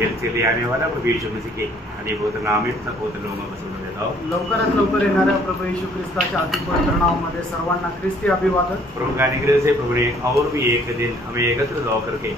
जल्द से जल्द आने वाला प्रभु यीशु मसीह के आणि पवित्र नाम में सब पवित्र लोगों को सुन देता हूँ। लवकरात लवकर येणाऱ्या प्रभू येशू ख्रिस्ताच्या अति पवित्र नावामध्ये सर्वांना ख्रिस्ती अभिवादन। प्रभु का अनुग्रह से प्रभु ने और भी एक दिन हमें एकत्र हो करके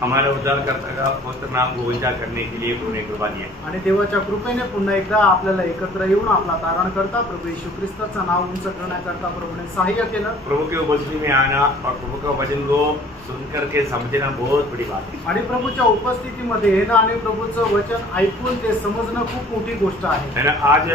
हमारा उद्धारकर्ता का पवित्र नाम को ऊंचा करने के लिए प्रभु ने कृपा दी है। आणि देवाच्या कृपेने पुन्हा एकदा आपल्याला एकत्र येऊन आपला तारण करता प्रभु येशू ख्रिस्ताचं नाव उंच करण्याकरता प्रभुने सहाय्य केलं। प्रभु के उपस्थिति में आना और प्रभु का वचन को सुनकर के समझना बहुत बड़ी बात है। आणि प्रभूच्या उपस्थितीमध्ये येणं आणि प्रभूचं वचन ऐकून ते समजणं खूप मोठी गोष्ट आहे ना। आज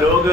लोग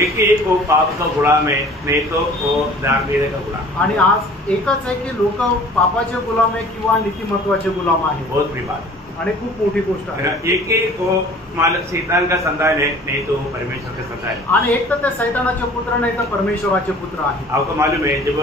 एक ही को पाप का गुलाम है, नहीं तो वो धार्मिकता का गुलाम। आणि आज एकच आहे की लोक पापाचे गुलाम आहे किंवा नीतिमत्वाचे गुलाम आहे। बहुत बड़ी बात आणि खूप मोठी गोष्ट आहे। एक ही को मालक शैतान का संतान है, नहीं तो परमेश्वर का संतान है। आणि एक तर ते शैतानाचे पुत्र नाही तर परमेश्वराचे पुत्र आहे। आपको मालूम है जब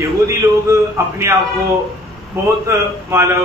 यहूदी लोग अपने आप को बहुत मानव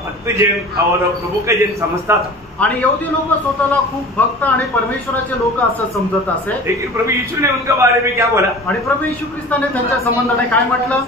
भक्त जन और प्रभु का जन समझता था आणि यहूदी लोक स्वतःला खूप भक्त आणि परमेश्वराचे लोक असं समजत असे। लेकिन प्रभु यीशु ने उनके बारे में क्या बोला? आणि प्रभु येशू ख्रिस्ताने त्यांच्या संबंधाने काय म्हटलं?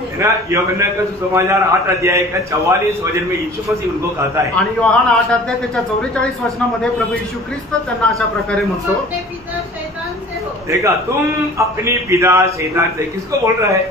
यूहन्ना का सुसमाचार 8 अध्याय का 44 वचन में यीशु मसीह उनको कहता है। आणि योहान 8 अध्याय त्याच्या 44 वचनामध्ये प्रभु येशू ख्रिस्त त्यांना अशा प्रकारे म्हणतो, देखा तुम अपनी पिता शैतान से। किसको बोल रहा है?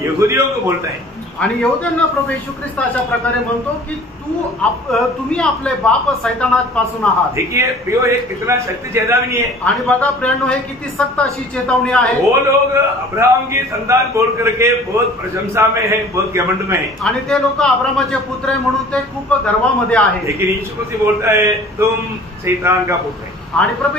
यहूदियों को बोलता है। आणि यहूद्यांना प्रभु येशू ख्रिस्त अशा प्रकारे म्हणतो की तुम्ही आपले बाप शैतानापासून आहात। देखिए प्रियो, एक कितना सख्त चेतावनी है। आणि बघा प्रियांनो, हे किती सख्त अशी चेतावणी आहे। वो लोग अब्राहम की संतान बोल करके बहुत प्रशंसा में है, बहुत घमंड में है। आणि ते लोक अब्राहमाचे पुत्र आहे म्हणून ते खूप गर्वामध्ये आहे। लेकिन यीशु मसीह बोलता है तुम शैतान का पुत्र है। आणि प्रभु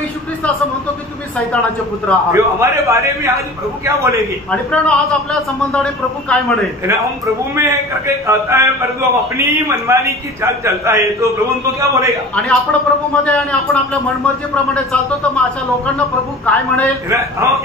येशू ख्रिस्त असं म्हणतो की तुम्ही शैतानाचे पुत्र आहात। हमारे बारे में आज प्रभु क्या बोलेंगे? आणि प्रियांनो, आज आपल्या संबंधाने प्रभु काय म्हणेल? हम प्रभु में करके कहता है परंतु हम अपनी मनमानी की चाल चलता है तो प्रभु उनको क्या बोलेगा? आणि आपण प्रभु मध्ये आणि आपण आपल्या मनमर्जीप्रमाणे चालतो तर मग अशा लोकांना प्रभु काय म्हणेल?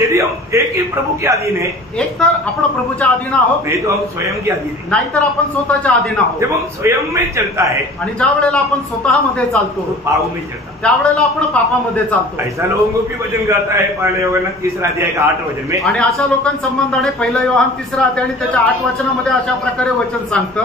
यदि हम एक ही प्रभु के अधीन है, एक तर आपण प्रभुच्या अधीन आहोत, नहीं तो हम स्वयं के अधीन है। नाहीतर आपण स्वतःच्या अधीन आहोत। जब हम स्वयं में चलता है आणि ज्या वेळेला आपण स्वतःमध्ये चालतो तो पाप में चलता है, त्यावेळेला आपण पापामध्ये चालतो। ऐसा लोगों को भी वचन कहता है पहले यूहन्ना 3 अध्याय का 8 वचन में। आणि अशा लोकांसंबंधाने 1 योहान 3 अध्याय आणि त्याच्या 8 वचनामध्ये अशा प्रकारे वचन सांगतं,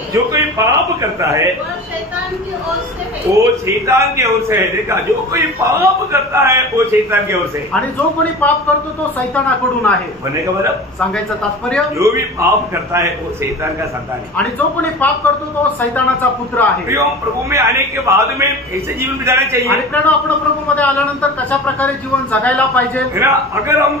जो कोई पाप करता है वो शैतान की ओर से है। वो शैतान की ओर से है। देखा, जो कोई पाप करता है वो शैतान की ओर से है। आणि जो कोणी पाप करतो तो शैतानाकडून आहे। बोलने का मतलब, सांगायचं तात्पर्य, जो भी पाप करता है वो शैतान का संतान है। आणि जो कोणी पाप करतो तो शैतानाचा पुत्र आहे। प्रभु में आने के बाद में ऐसे जीवन बिताना चाहिए। आणि प्रेरणा, आपण प्रभु मध्ये आल्यानंतर कशा प्रकारे जीवन जगायला पाहिजे? है ना। अगर हम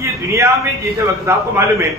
ये दुनिया में जैसे वक्त, आपको मालूम है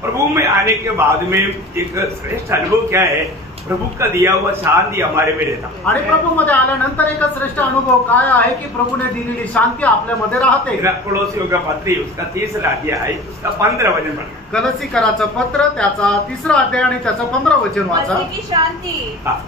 प्रभु में आने के बाद में एक श्रेष्ठ अनुभव क्या है? प्रभु का दिया हुआ शांति हमारे में रहता। आणि प्रभु मध्ये आल्यानंतर एक श्रेष्ठ अनुभव काय आहे की प्रभूने दिलेली शांती आपल्यामध्ये राहते। पड़ोसियों का पत्री उसका 3 अध्याय उसका 15 वचन पढ़ा। कलसीकराचं पत्र त्याचा 3 अध्याय आणि त्याचं 15 वचन वाचा। मसीह की शांति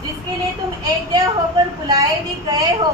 जिसके लिए तुम एक देह होकर बुलाए भी गए हो,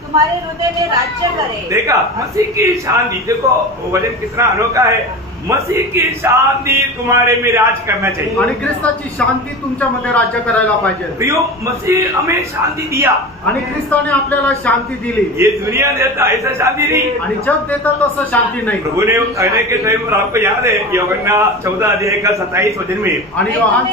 तुम्हारे हृदय में राज्य करे। देखा, मसीह की शांति, देखो वो वचन कितना अनोखा है। मसीह की शांति तुम्हारे में राज करना चाहिए। आणि ख्रिस्ताची शांती तुमच्यामध्ये राज्य करायला पाहिजे। प्रियो, मसीह हमें शांति दिया आणि ख्रिस्ताने आपल्याला शांती दिली। ये दुनिया देता ऐसा शांति नहीं, आणि जग देतं तसं शांती नाही। प्रभु ने कहने के टाइम पर आपको याद है यूहन्ना 14 अध्याय का 27 वचन में, आणि योहान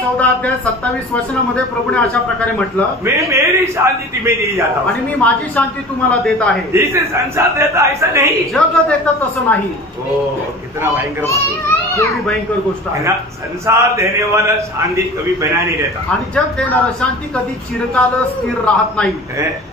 14 अध्याय 27 वचनामध्ये प्रभूने अशा प्रकारे म्हटलं, मैं मेरी शांति तुम्हें दी जाता हूँ। आणि मी माझी शांती तुम्हाला देत आहे। जैसे संसार देता ऐसा नहीं, जग देतं तसं नाही। कितना भयंकर बात केवढी भयंकर गोष्ट है आहे ना। संसार देने वाला शांति कभी बना नहीं रहता। आणि जग देणारं शांती कधी चिरकाल स्थिर राहत नाही,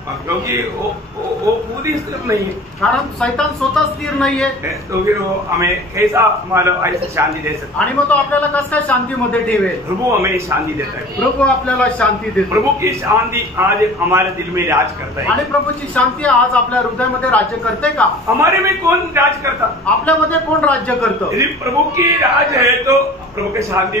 क्योंकि वो पूरी स्थिर नहीं है। कारण शैतान स्वतः स्थिर नाहीये। तो फिर वो हमें कैसा मालूम ऐसी शांति दे सकता? आणि मग तो आपल्याला कसं काय शांतीमध्ये ठेवेल? प्रभु हमें शांति देता है। प्रभु आपल्याला शांती देतो। प्रभु की शांति आज हमारे दिल में राज करता है। आणि प्रभूची शांती आज आपल्या हृदयामध्ये राज्य करते का? हमारे में कौन राज करता? आपल्यामध्ये कोण राज्य करतं? यदि प्रभु की राज है तो प्रभु की शांति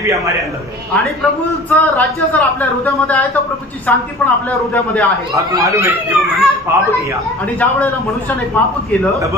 भी हमारे अंदर है। आणि प्रभूचं राज्य जर आपल्या हृदयामध्ये आहे तर प्रभूची शांती पण आपल्या हृदयामध्ये आहे। आपको मालूम है जब मनुष्य पाप किया, आणि ज्या वेळेला मनुष्याने पाप केलं तब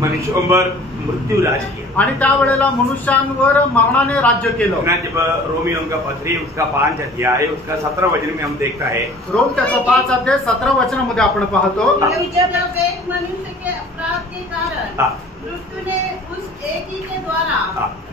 मनुष्यों पर मृत्यू राज किया। आणि त्यावेळेला मनुष्यांवर मरणाने राज्य केलं। जब रोमियों का पत्री उसका 5 अध्याय उसका 17 वचन में हम देखता है, रोम त्याचा 5 अध्याय 17 वचनामध्ये आपण पाहतो, जब एक मनुष्य के अपराध के कारण मृत्यु ने उस एक ही के द्वारा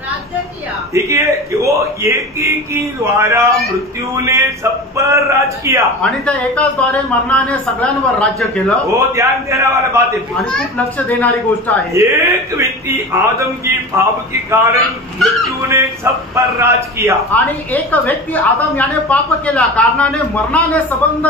राज्य किया। ठीक है, वो एक ही की द्वारा मृत्यू ने सब पर राज किया आणि त्या एकाच द्वारे मरणाने सगळ्यांवर राज्य केलं। वो ध्यान देने वाला बात है। आणि खूप लक्ष देणारी गोष्ट आहे। एक व्यक्ति आदम की पाप के कारण मृत्यू ने सब पर राज किया आणि एक व्यक्ती आदम याने पाप केल्या कारणाने मरणाने संबंध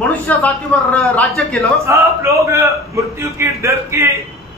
मनुष्य जातीवर राज्य केलं। सब लोग मृत्यु के डर के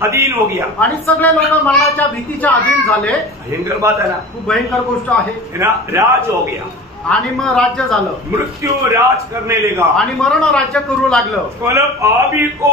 अधीन हो गया आणि सगळे लोक मरणाच्या भीतीच्या अधीन झाले। भयंकर बात है ना, खूप भयंकर गोष्ट आहे ना, राज हो गया आणि मग राज्य झालं। मृत्यु राज करने लगा आणि मरण राज्य करू लागलं। मतलब अभी को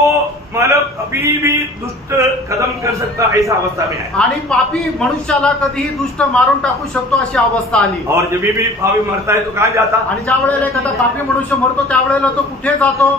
मतलब अभी भी दुष्ट खत्म कर सकता ऐसा अवस्था में है आणि पापी मनुष्याला कधीही दुष्ट मारून टाकू शकतो अशी अवस्था आली। और जब भी पापी मरता है तो कहाँ जाता आणि ज्या वेळेला एखादा पापी मनुष्य मरतो त्यावेळेला तो कुठे जातो?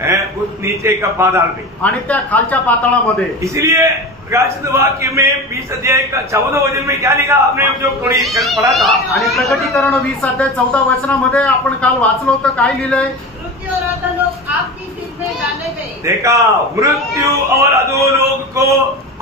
है उस नीचे का पाताल में। आणि त्या खालच्या पाताळामध्ये। इसलिए प्रकाशित वाक्य में 20 अध्याय का 14 वचन में क्या लिखा आपने जो थोड़ी कल पढ़ा था? आणि प्रकटीकरण 20 अध्याय 14 वचनामध्ये आपण काल वाचलो होतं, काय लिहिलंय? मृत्यु और अधोलोक आपकी झील में डाले गए। देखा, मृत्यु और अधोलोक को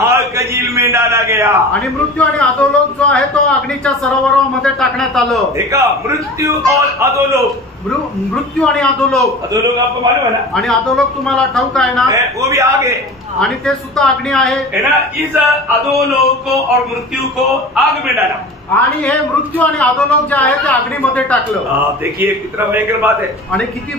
आग के झील में डाला गया। आणि मृत्यू आणि अधोलोक जो आहे तो अग्नीच्या सरोवरामध्ये टाकण्यात आलं। देखा, मृत्यु और अधोलोक, मृत्यू आणि अधोलोक। अधोलोक आपको मालूम है ना? आणि अधोलोक तुम्हाला ठाऊक आहे ना? वो भी आग है आणि ते सुद्धा अग्नी आहे ना। इस अधोलोक को और मृत्यु को आग में डाला आणि हे मृत्यू आणि अधोलोक जे आहे ते अग्नीमध्ये टाकलं। आप देखिए कितना भयंकर बात है आणि किती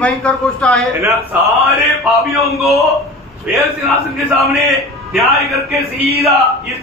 भयंकर गोष्ट आहे ना। सारे पापियों को स्वर्ग सिंहासन के सामने न्याय करके सीधा इस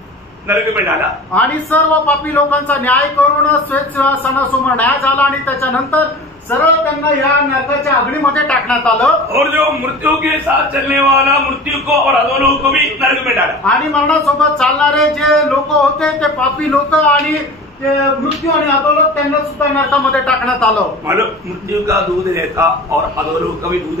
नरक में डाला आणि सर्व पापी लोकांचा न्याय करून श्वेत सिंहासनासमोर न्याय झाला आणि त्याच्यानंतर सरळ त्यांना या नरकाच्या अग्नीमध्ये टाकण्यात आलं। और जो मृत्यू के साथ चलने वाला मृत्यू को और अधोलोक को भी नरक में डाला। आणि मरणासोबत चालणारे जे लोक होते ते पापी लोक आणि ते मृत्यू आणि अधोलोक त्यांना सुद्धा नरकामध्ये टाकण्यात आलं। मतलब मृत्यू का दूध रहता और अधोलोक का भी दूध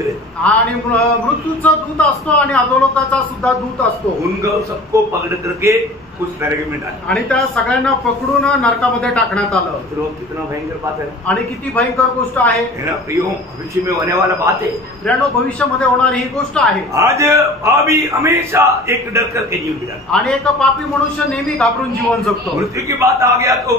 रहता आणि मृत्यूचं दूध असतो आणि अधोलोकाचा सुद्धा दूध असतो। उनको सबको पकड़ करके उस नरक में डाला आणि त्या सगळ्यांना पकडून नरकामध्ये टाकण्यात आलं। तो कितना भयंकर बात है आणि किती भयंकर गोष्ट आहे ना प्रियो, भविष्य में होने वाला बात है। प्रियानो, भविष्यामध्ये होणारी ही गोष्ट आहे। आज पापी हमेशा एक डर करके जीवन बिताता आणि एक पापी मनुष्य नेहमी घाबरून जीवन जगतो। मृत्यू की बात आ गया तो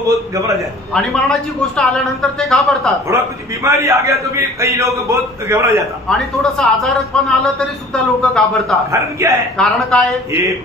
बहुत घबरा जाता आणि मरणाची गोष्ट आल्यानंतर ते घाबरतात। थोड़ा कुछ बीमारी आ गया तो भी कई लोग बहुत घबरा जाता आणि थोडंसं आजारपण आलं तरी सुद्धा लोक घाबरतात। कारण क्या है? कारण काय? ये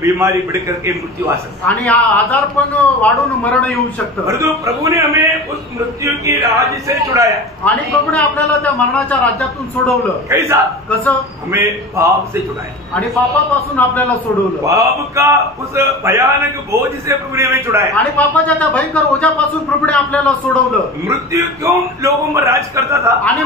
बीमारी बढ़ करके मृत्यू आ सकता आणि हा आजारपण वाढून मरण येऊ शकतं। परंतु प्रभु ने हमें उस मृत्यू की राज्य से छुड़ाया। आणि प्रभूने आपल्याला त्या मरणाच्या राज्यातून सोडवलं। कैसा? कसं? हमें पाप से छुड़ाया, आणि पापापासून आपल्याला सोडवलं। पाप का उस भयानक बोझ से प्रभु ने हमें छुड़ाया। आणि पापाच्या त्या भयंकर ओझ्यापासून प्रभूने आपल्याला सोडवलं। मृत्यू क्यों लोगों पर राज करता था? आणि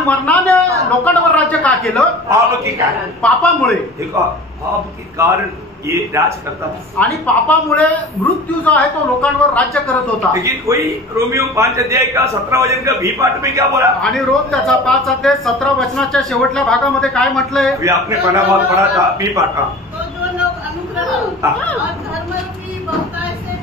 मरणाने लोकांवर राज्य का केलं? पाप के कारण। पापामुळे। देखो, पाप के कारण ये राज करता था आणि पापामुळे मृत्यू जो आहे तो लोकांवर राज्य करत होता। लेकिन वही रोमियो 5 अध्याय का 17 वचन का बी पाठ में क्या बोला? आणि रोम त्याचा 5 अध्याय 17 वचनाच्या शेवटल्या भागामध्ये काय म्हटलंय? अभी आपने पहला भाग पढ़ा था बी पाठ का। तो जो लोग अनुग्रह और धर्म की बहुतायत से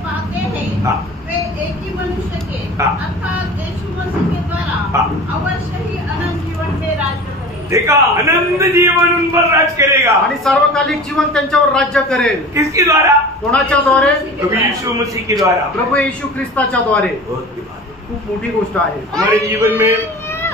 पाते हैं वे एक ही मनुष्य के अर्थात यीशु मसीह के द्वारा अवश्य ही अनंत जीवन में राज्य करेंगे। देखा, अनंत जीवन उन पर राज करेगा आणि सार्वकालिक जीवन त्यांच्यावर राज्य करेल। किसके द्वारा? कोणाच्या द्वारे? प्रभु यीशु मसीह के द्वारा। प्रभू येशू ख्रिस्ताच्या द्वारे। बहुत बड़ी बात है। खूप मोठी गोष्ट आहे। हमारे जीवन में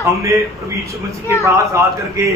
हमने प्रभु यीशु मसीह के पास आ करके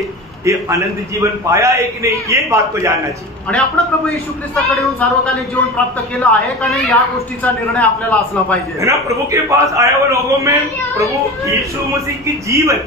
ये अनंत जीवन पाया है कि नहीं, ये बात को जानना चाहिए। आणि आपण प्रभू येशू ख्रिस्ताकडे येऊन सार्वकालिक जीवन प्राप्त केलं आहे का नाही या गोष्टीचा निर्णय आपल्याला असला पाहिजे। है ना, प्रभु के पास आए हुए लोगों में प्रभु यीशु मसीह की जीवन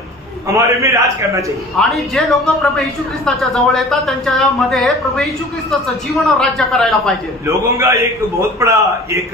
हमारे में राज करना चाहिए। आणि जे लोक प्रभू येशू ख्रिस्ताच्या जवळ येतात त्यांच्यामध्ये प्रभू येशू ख्रिस्ताचं जीवन राज्य करायला पाहिजे। लोगों का एक बहुत बड़ा एक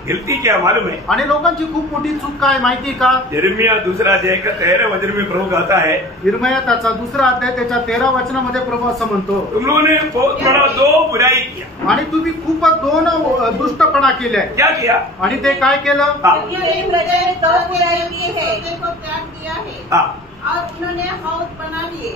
गलती क्या मालूम है? आणि लोकांची खूप मोठी चूक काय माहिती का? यिर्मयाह 2 अध्याय का 13 वचन में प्रभु कहता है, यिर्मयाह त्याचा 2 अध्याय त्याच्या 13 वचनामध्ये प्रभू असं म्हणतो, तुम लोगों ने बहुत बड़ा 2 बुराई किया। आणि तुम्ही खूप 2 दुष्टपणा केले। क्या किया? आणि ते काय केलं? एक प्रजा ने 2 बुराई की है, को त्याग दिया है और उन्होंने हौद बना लिए,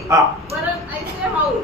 वरन ऐसे हौद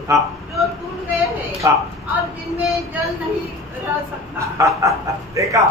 जो टूट गए हैं और जिनमें जल नहीं रह सकता। देखा,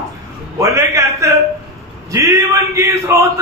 बोलने का अर्थ जीवन की स्रोत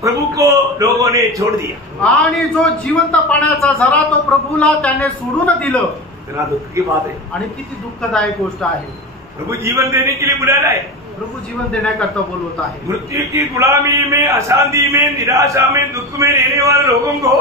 प्रभु को लोगों ने छोड़ दिया। आणि जो जिवंत पाण्याचा झरा तो प्रभूला त्याने सोडून दिलं। कितना दुख की बात है। आणि किती दुःखदायक गोष्ट आहे। प्रभु जीवन देने के लिए बुला रहा है। प्रभु जीवन देण्याकरता बोलवत आहे। मृत्यु की गुलामी में, अशांति में, निराशा में, दुख में रहने वाले लोगों को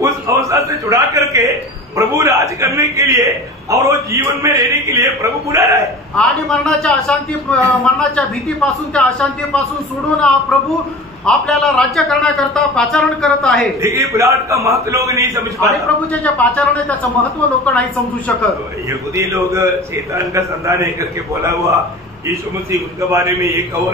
उस अवस्था से छुड़ा करके प्रभु राज करने के लिए और वो जीवन में रहने के लिए प्रभु बुला रहा है। आणि मरणाच्या भीतीपासून, त्या अशांतीपासून सोडून प्रभु आपल्याला राज्य करण्याकरता पाचारण करत आहे। देखिए बुलाहट का महत्व लोग नहीं समझ पाते। आणि प्रभुचे जे पाचारण आहे त्याचं महत्व लोक नाही समजू शकत। यहूदी लोग शैतान का संधान करके बोला हुआ यीशु मसीह उनके बारे में एक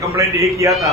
कंप्लेंट ये किया था,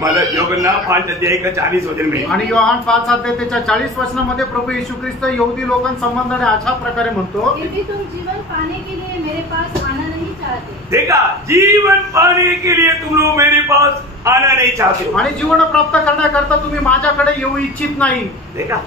मतलब यूहन्ना 5 अध्याय का 40 वचन में। आणि योहान 5 अध्याय त्याच्या 40 वचनामध्ये प्रभु येशू ख्रिस्त यहूदी लोकांसंबंधाने अशा प्रकारे म्हणतो, यदि तुम जीवन पाने के लिए मेरे पास आना नहीं चाहते। देखा, जीवन पाने के लिए तुम लोग मेरे पास आना नहीं चाहते हो। आणि जीवन प्राप्त करण्याकरता तुम्ही माझ्याकडे येऊ इच्छित नाही। देखा,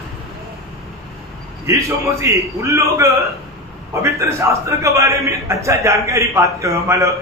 यीशु मसीह उन लोग पवित्र शास्त्र के बारे में अच्छा जानकारी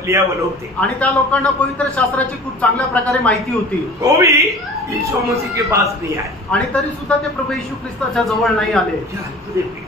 लिया वो लोग थे। आणि त्या लोकांना पवित्र शास्त्राची खूप चांगल्या प्रकारे माहिती होती। वो भी यीशु मसीह के पास नहीं आए आणि तरी सुद्धा ते प्रभू येशू ख्रिस्ताच्या जवळ नाही आले।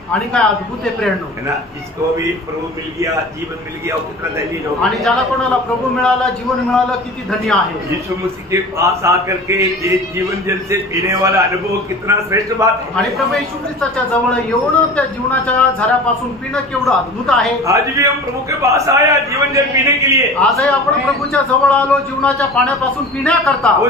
आणि काय अद्भुत आहे प्रेरणा है ना। इसको भी प्रभु मिल गया, जीवन मिल गया, कितना धनी लोग। आणि ज्याला कोणाला प्रभु मिळाला, जीवन मिळालं, किती धन्य आहे। यीशु मसीह के पास आकर के ये जीवन जल से पीने वाला अनुभव कितना श्रेष्ठ बात है। आणि प्रभू येशू ख्रिस्ताच्या जवळ येऊन त्या जीवनाच्या झऱ्यापासून पिणं केवढं अद्भुत आहे। आज भी हम प्रभु के पास आया जीवन जल पीने के लिए। आजही आपण प्रभूच्या जवळ आलो जीवनाच्या पाण्यापासून पिण्याकरता। वो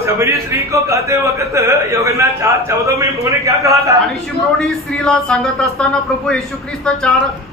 शबरी स्त्री को कहते वक्त यूहन्ना 4:14 में प्रभु ने क्या कहा था? आणि शिमरोनी स्त्रीला सांगत असताना प्रभू येशू ख्रिस्त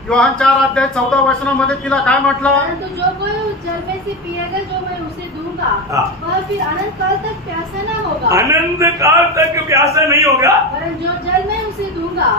योहान 4 अध्याय 14 वचनामध्ये तिला काय म्हटलं? परंतु जो कोई उस जल में से पिएगा जो मैं उसे दूंगा, वह फिर अनंत काल तक प्यासा न होगा। अनंत काल तक प्यासा नहीं होगा। परंतु जो जल मैं उसे दूंगा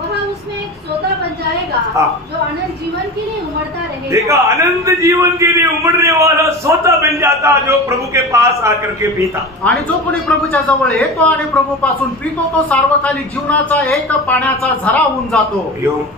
वह उसमें एक सोता बन जाएगा जो अनंत जीवन के लिए उमड़ता रहेगा। देखा, अनंत जीवन के लिए उमड़ने वाला सोता बन जाता जो प्रभु के पास आकर के पीता। आणि जो कोणी प्रभूच्या जवळ येतो आणि प्रभू पासून पितो तो सार्वकालिक जीवनाचा एक पाण्याचा झरा होऊन जातो।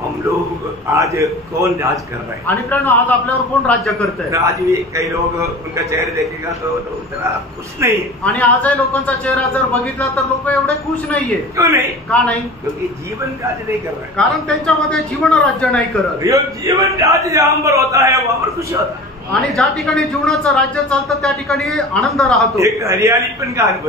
हम लोग आज कौन राज कर रहे हैं? आणि प्रेरणा आज आपल्यावर कोण राज्य करतंय? आज भी कई लोग उनका चेहरे देखेगा तो इतना खुश नहीं है। आणि आजही लोकांचा चेहरा जर बघितला तर लोक एवढे खुश नाहीये। क्यों नहीं? का नाही? क्योंकि जीवन राज नहीं कर रहे। कारण त्यांच्यामध्ये जीवन राज्य नाही करत। जीवन राज जहाँ पर होता है वहाँ पर खुशी होता है। आणि ज्या ठिकाणी जीवनाचं राज्य चालतं त्या ठिकाणी आनंद राहतो, एक हरियाली पण का अनुभव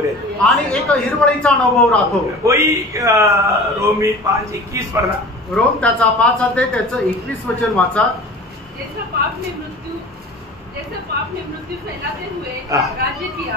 आहे आणि एक हिरवळीचा अनुभव राहतो। कोई रोमी 5:21 पढ़ना। रोम त्याचा 5 अध्याय त्याचं 21 वचन वाचा। जैसा पाप ने मृत्यु फैलाते हुए राज्य किया,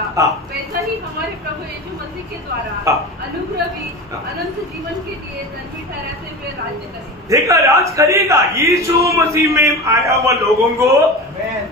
वैसा ही हमारे प्रभु यीशु मसीह के द्वारा अनुग्रह भी अनंत जीवन के लिए धर्मी ठहराते हुए राज्य करेगा। देखा, राज करेगा। यीशु मसीह में आया हुआ लोगों को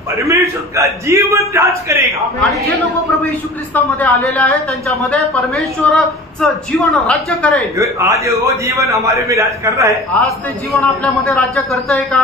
परमेश्वर का जीवन राज करेगा। आणि जे लोक प्रभू येशू ख्रिस्तामध्ये आलेले आहेत त्यांच्यामध्ये परमेश्वराचं जीवन राज्य करेल। आज वो जीवन हमारे में राज कर रहा है। आज ते जीवन आपल्यामध्ये राज्य करतंय का?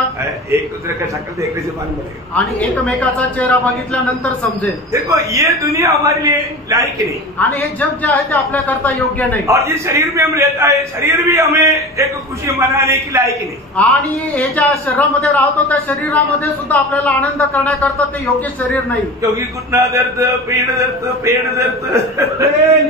एक दूसरे का शक्ल देखने से मालूम पड़ेगा आणि एकमेकाचा चेहरा बघितल्यानंतर समजेल। देखो, ये दुनिया हमारे लिए लायक नहीं, आणि हे जग जे आहे ते आपल्याकरता योग्य नाही। और जिस शरीर में हम रहता है शरीर भी हमें एक खुशी मनाने की लायक नहीं। आणि हे ज्या शरीरामध्ये राहतो त्या शरीरामध्ये सुद्धा आपल्याला आनंद करण्याकरता ते योग्य शरीर नाही। क्योंकि घुटना दर्द, पेट दर्द,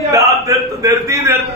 दांत दर्द, धरती दर्द।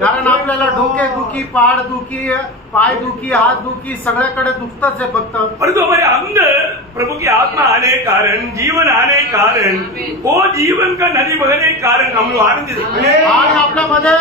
कारण आपल्याला डोके दुखी, पाड दुखी, पाय दुखी, हाथ दुखी, सगळ्याकडे दुखतच आहे फक्त। परंतु हमारे अंदर प्रभु की आत्मा आने के कारण, जीवन आने के कारण, वो जीवन का नदी बहने के कारण हम लोग आनंदित हैं। आणि आपल्यामध्ये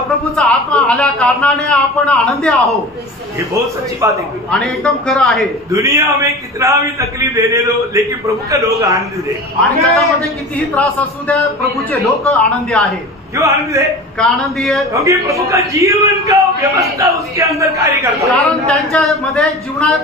प्रभूचा आत्मा आल्या कारणाने आपण आनंदी आहोत। ये बहुत सच्ची बात है आणि एकदम खरं आहे। दुनिया में कितना भी तकलीफ देने दो, लेकिन प्रभु का लोग आनंदित है। आणि जगामध्ये कितीही त्रास असू द्या प्रभूचे लोक आनंदी आहे। क्यों आनंदित है? का आनंदी है? क्योंकि प्रभु का जीवन का व्यवस्था उसके अंदर कार्य करता है। कारण त्यांच्यामध्ये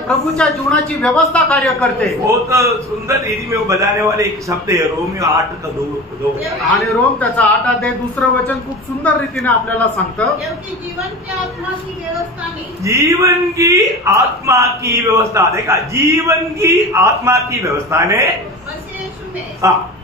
प्रभूच्या जीवनाची व्यवस्था कार्य करते। बहुत सुंदर रीति में वो बताने वाले एक शब्द है रोमियो 8:2। आणि रोम त्याचा 8 अध्याय 2 वचन खूप सुंदर रीतीने आपल्याला सांगतं, क्योंकि जीवन की आत्मा की व्यवस्था नहीं, जीवन की आत्मा की व्यवस्था। देखा, जीवन की आत्मा की व्यवस्था ने मसीह यीशु ने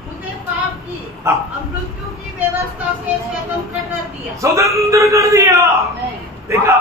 मुझे पाप की और मृत्यु की व्यवस्था से स्वतंत्र कर दिया। स्वतंत्र कर दिया। देखा,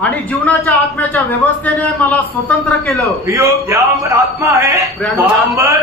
आणि जीवनाच्या आत्म्याच्या व्यवस्थेने मला स्वतंत्र केलं। जहाँ पर आत्मा है वहाँ पर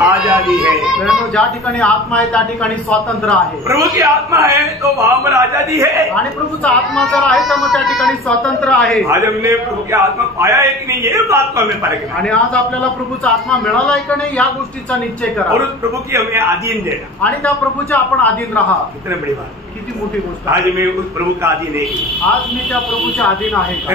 आजादी है। बहनो, ज्या ठिकाणी आत्मा आहे त्या ठिकाणी स्वातंत्र्य आहे. प्रभु की आत्मा है तो वहाँ पर आजादी है, आणि प्रभूचा आत्मा जर आहे तर मग त्या ठिकाणी स्वातंत्र्य आहे. आज हमने प्रभु की आत्मा पाया है कि नहीं, ये बात को हमें परखना है आणि आज आपल्याला प्रभूचा आत्मा मिळाला आहे का नाही या गोष्टीचा निश्चय करा और उस प्रभु की हमें अधीन देना। आणि त्या प्रभूच्या आपण अधीन राहा. कितने बड़ी बात, किती मोठी गोष्ट आज आहे. मैं उस प्रभु का अधीन है कि आज मी त्या प्रभूच्या अधीन आहे है का,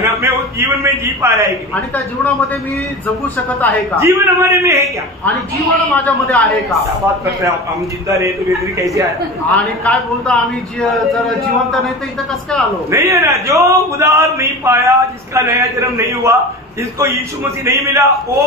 ना, मैं उस जीवन में जी पा रहा है कि नहीं? आणि त्या जीवनामध्ये मी जगू शकत आहे का, जीवन हमारे में है क्या? आणि जीवन माझ्यामध्ये आहे का. क्या बात करते हैं आप, हम जिंदा रहे तो फिर कैसे आए? आणि काय बोलता आम्ही जर जिवंत नाही तर इथं कसं काय आलो. नहीं है ना, जो उधार नहीं पाया, जिसका नया जन्म नहीं हुआ, जिसको यीशु मसीह नहीं मिला, वो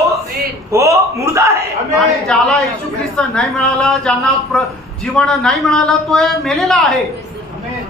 मुर्दा है। आणि ज्याला येशू ख्रिस्त नाही मिळाला, ज्यांना जीवन नाही मिळालं तो हे मेलेला आहे.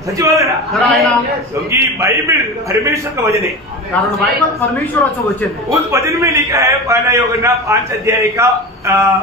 सच्ची बात है ना, खरं आहे ना, क्योंकि बाइबल परमेश्वर का वचन है। कारण बायबल परमेश्वराचं वचन आहे. उस वचन में लिखा है पहला यूहन्ना 5 अध्याय का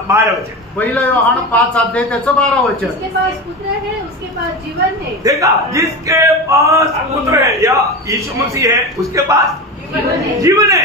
12 वचन। पहिलं योहान 5 अध्याय त्याचं 12 वचन. जिसके पास पुत्र है उसके पास जीवन है. देखा, जिसके पास पुत्र है या यीशु मसीह है उसके पास जीवन है।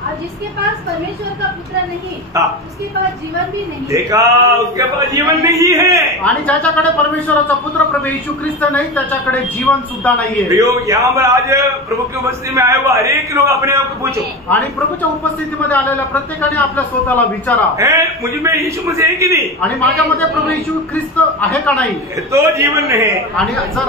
और जिसके पास परमेश्वर का पुत्र नहीं उसके पास जीवन भी नहीं. देखा, उसके पास जीवन नहीं है। आणि ज्याच्याकडे परमेश्वराचा पुत्र प्रभू येशू ख्रिस्त नाही त्याच्याकडे जीवन सुद्धा नाहीये. यहाँ पर आज प्रभु की उपस्थिति में आए हुए हर एक लोग अपने आप को पूछो, आणि प्रभूच्या उपस्थितीमध्ये आलेल्या प्रत्येकाने आपल्या स्वतःला विचारा, है मुझ में यीशु मसीह है कि नहीं? आणि माझ्यामध्ये प्रभू येशू ख्रिस्त आहे का नाही. तो जीवन है, आणि जर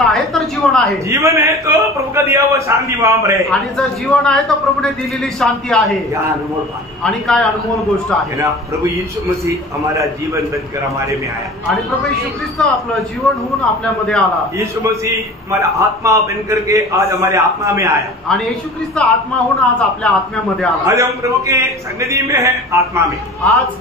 आहे तर जीवन आहे. जीवन है तो प्रभु का दिया हुआ शांति वहाँ पर है। आणि जर जीवन आहे तर प्रभूने दिलेली शांती आहे. क्या अनमोल बात आणि काय अनमोल गोष्ट है आहे ना। प्रभु यीशु मसीह हमारा जीवन बनकर हमारे में आया। आणि प्रभू येशू ख्रिस्त आपलं जीवन होऊन आपल्यामध्ये आला. यीशु मसीह हमारा आत्मा बनकर के आज हमारे आत्मा में आया। आणि येशू ख्रिस्त आत्मा होऊन आज आपल्या आत्म्यामध्ये आला. आज हम प्रभु के सन्निधि में है, आत्मा में। आज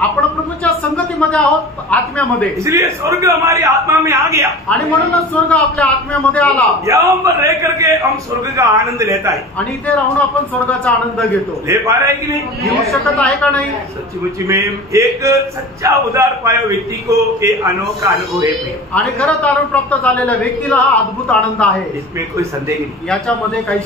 आपण प्रभूच्या संगतीमध्ये आहोत, आत्म्यामध्ये. इसलिए स्वर्ग हमारी आत्मा में आ गया आणि म्हणूनच स्वर्ग आपल्या आत्म्यामध्ये आला. यहाँ पर रह करके हम स्वर्ग का आनंद लेता है। आणि इथे राहून आपण स्वर्गाचा आनंद घेतो. ले पा रहा है कि नहीं? घेऊ शकत आहे का नाही. सच्ची में एक सच्चा उदार पाया व्यक्ति को ये अनोखा अनुभव है प्रेम। आणि खरं तारण प्राप्त झालेल्या व्यक्तीला हा अद्भुत आनंद आहे. इसमें कोई संदेह नहीं याच्यामध्ये काही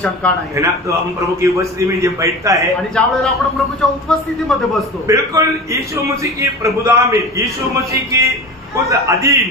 शंका नाही है ना। तो हम प्रभु की उपस्थिति में जब बैठता है, आणि ज्या वेळेला आपण प्रभूच्या उपस्थितीमध्ये बसतो, बिल्कुल यीशु मसीह की प्रभुता में, यीशु मसीह की उस अधीन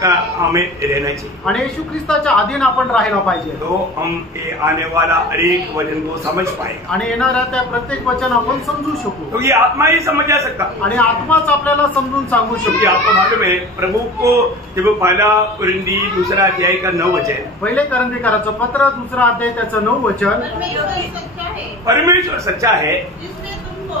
हमें रहना चाहिए। आणि येशू ख्रिस्ताच्या अधीन आपण राहायला पाहिजे. तो हम ये आने वाला हर एक वचन को समझ पाए, आणि येणाऱ्या त्या प्रत्येक वचन आपण समजू शकू. क्योंकि आत्मा ही समझ जा सकता। आणि आत्माच आपल्याला समजून सांगू क्योंकि शकतो. आपको मालूम है प्रभु को जब पहला कुरिन्दी 2 अध्याय का 9 वचन, पहिले करंदीकराचं पत्र 2 अध्याय त्याचं 9 वचन, परमेश्वर सच्चा है, परमेश्वर सच्चा है, जिसने तुमको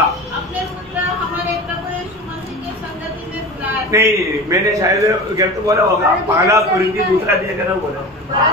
अपने पुत्र हमारे प्रभु यीशु मसीह के संगति में बुलाया। नहीं, मैंने शायद गलत बोला होगा। पहला कुरिन्दी 2 अध्याय का 9 बोला,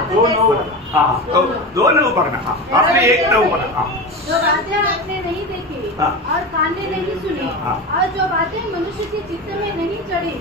2:9 बोला। हाँ, तो 2:9 पढ़ना। हाँ, आपने 1:9 पढ़ा। हाँ, जो बातें आपने नहीं देखी और कान ने नहीं सुनी और जो बातें मनुष्य के चित्त में नहीं चढ़ी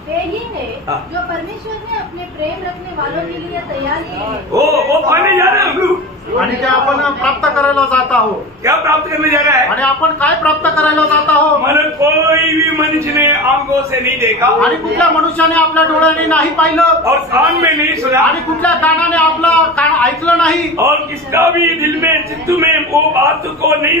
वे ही है जो परमेश्वर ने अपने प्रेम रखने वालों के लिए तैयार की है. वो पाने जा रहे हैं हम लोग। आणि ते आपण प्राप्त करायला जात आहोत. क्या प्राप्त करने जा रहा है? आणि आपण काय प्राप्त करायला जात आहोत. मतलब कोई भी मनुष्य ने आंखों से नहीं देखा आणि कुठल्या मनुष्याने आपल्या डोळ्याने नाही पाहिलं और कान में नहीं सुना आणि कुठल्या कानाने आपलं कान ऐकलं नाही और किसका भी दिल में चित्त में वो बात को नहीं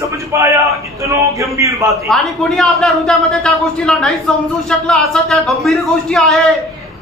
समझ पाया। इतनो गंभीर बात है। आणि कोणी आपल्या हृदयामध्ये त्या गोष्टीला नाही समजू शकलं असं त्या गंभीर गोष्टी आहे.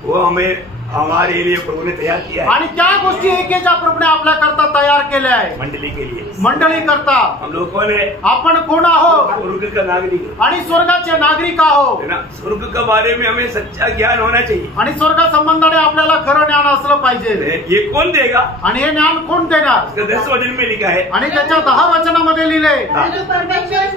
वो हमें हमारे लिए प्रभु ने तैयार किया है। आणि त्या गोष्टी एक ज्या प्रभूने आपल्या करता तयार केल्या आहे. मंडली के लिए, मंडळी करता हम लोग कौन है? आपण कोण आहोत. स्वर्ग का नागरिक आणि स्वर्गाचे नागरिक आहोत. है ना। स्वर्ग के बारे में हमें सच्चा ज्ञान होना चाहिए। आणि स्वर्गा संबंधाने आपल्याला खरं ज्ञान असलं पाहिजे. ये कौन देगा? आणि हे ज्ञान कोण देणार. 10 वचन में लिखा है आणि त्याच्या 10 वचनामध्ये लिहिले, परंतु परमेश्वर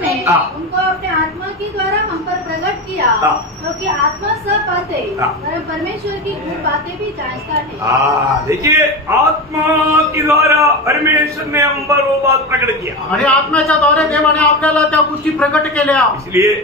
ने उनको अपने आत्मा के द्वारा हम पर प्रकट किया, क्योंकि आत्मा सब बातें और परमेश्वर की गूढ़ बातें भी जांचता है. देखिए, आत्मा के द्वारा परमेश्वर ने हम पर वो बात प्रकट किया आणि आत्म्याच्या द्वारे देवाने आपल्याला त्या गोष्टी प्रकट केल्या. इसलिए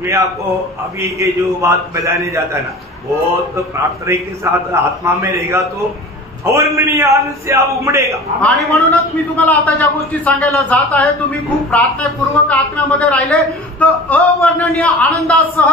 मैं आपको अभी ये जो बात बताने जाता ना, बहुत प्रार्थना के साथ आत्मा में रहेगा तो अवर्णनीय आनंद से आप उमडेगा. आणि म्हणूनच मी तुम्हाला आता ज्या गोष्टी सांगायला जात आहे, तुम्ही खूप प्रार्थनापूर्वक आत्म्यामध्ये राहिले तर अवर्णनीय आनंदासह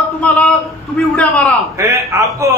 तुम्ही उड्या माराल. आपको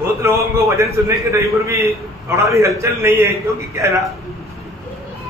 बहुत लोगों को वचन सुनने के टाइम पर भी थोड़ा भी हलचल नहीं है, क्योंकि क्या है ना,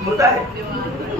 होता है।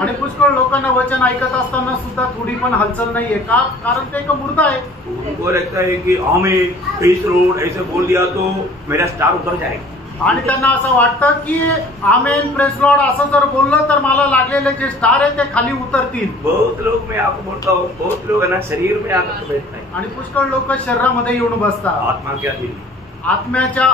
आणि पुष्कळ लोकांना वचन ऐकत असताना सुद्धा थोडी पण हलचल नाहीये का, कारण ते एक मूर्त आहे. उनको लगता है कि हमें प्रेज लॉर्ड ऐसे बोल दिया तो मेरा स्टार उतर जाएगा. आणि त्यांना असं वाटतं की आमेन प्रेज लॉर्ड असं जर बोललं तर मला लागलेले जे स्टार आहे ते खाली उतरतील. बहुत लोग, मैं आपको बोलता हूँ, बहुत लोग है ना शरीर में आकर बैठता है, आणि पुष्कळ लोक शरीरामध्ये येऊन बसतात, आत्मा के अधीन आत्म्याच्या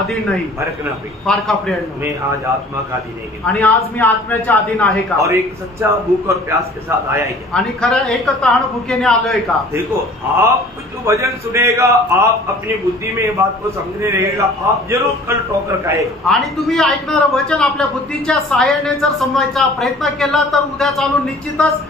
अधीन नाही. फर्क ना भाई. फार खापऱ्यानं. मैं आज आत्मा का अधीन है आणि आज मी आत्म्याच्या अधीन आहे का, और एक सच्चा भूख और प्यास के साथ आया है क्या? आणि खरं एक तहान भुकेने आलोय का. देखो, आप जो भजन सुनेगा, आप अपनी बुद्धि में ये बात को समझने रहेगा, आप जरूर कल ठोकर खाएगा. आणि तुम्ही ऐकणारं वचन आपल्या बुद्धीच्या सहाय्याने जर समजायचा प्रयत्न केला तर उद्या चालून निश्चितच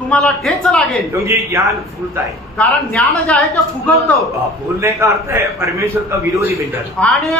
तुम्हाला ठेच लागेल. क्योंकि ज्ञान फूलता है, कारण ज्ञान जे आहे ते फुगवतं. फूलने का अर्थ है परमेश्वर का विरोधी बन जाना. आणि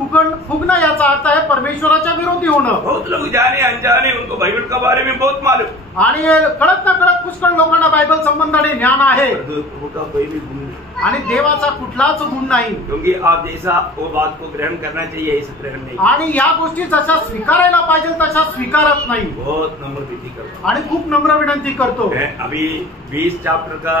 फुगणं याचा अर्थ आहे परमेश्वराच्या विरोधी होणं. बहुत लोग जाने अनजाने उनको बाइबल के बारे में बहुत मालूम, आणि कळत न कळत पुष्कळ लोकांना बायबल संबंधाने ज्ञान आहे, उनका कोई भी गुण नहीं. आणि देवाचा कुठलाच गुण नाही. क्योंकि आप जैसा वो बात को ग्रहण करना चाहिए ऐसा ग्रहण नहीं. आणि या गोष्टी जशा स्वीकारायला पाहिजे तशा स्वीकारत नाही. बहुत नम्र विनती करतो आणि खूप नम्र विनंती करतो. अभी 20 चैप्टर का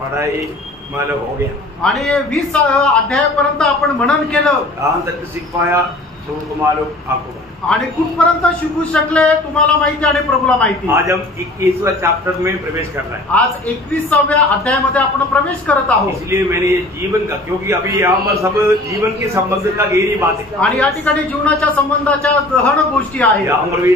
पढ़ाई मतलब हो गया, आणि 20 अध्यायापर्यंत आपण मनन केलं. कहाँ तक सीख पाया तुमको मालूम, आपको मालूम. आणि कुठपर्यंत शिकू शकले तुम्हाला माहिती आणि प्रभूला माहिती. आज हम 21वें चैप्टर में प्रवेश कर रहे हैं. आज 21व्या अध्यायामध्ये आपण प्रवेश करत आहोत. इसलिए मैंने ये जीवन का, क्योंकि अभी यहाँ पर सब जीवन के संबंध का गहरी बात है, आणि या ठिकाणी जीवनाच्या संबंधाच्या गहन गोष्टी आहेत. यहाँ पर भी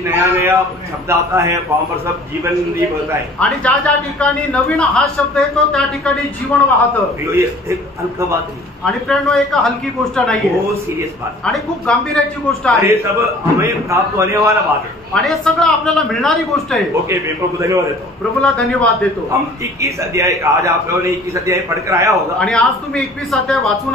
नया नया शब्द आता है, वहाँ पर सब जीवन नहीं बोलता है. आणि ज्या ज्या ठिकाणी नवीन हा शब्द येतो त्या ठिकाणी जीवन वाहतं. ये एक हल्का बात नहीं, आणि प्रेरणो एक हलकी गोष्ट नाहीये, बहुत सीरियस बात. आणि खूप गांभीर्याची गोष्ट और आहे. ये सब हमें प्राप्त होने वाला बात है. आणि हे सगळं आपल्याला मिळणारी गोष्ट आहे. ओके, मैं प्रभु धन्यवाद देता हूँ. प्रभूला धन्यवाद देतो. हम 21 अध्याय, आज आप लोगों ने 21 अध्याय पढ़कर आया होगा, आणि आज तुम्ही 21 अध्याय वाचून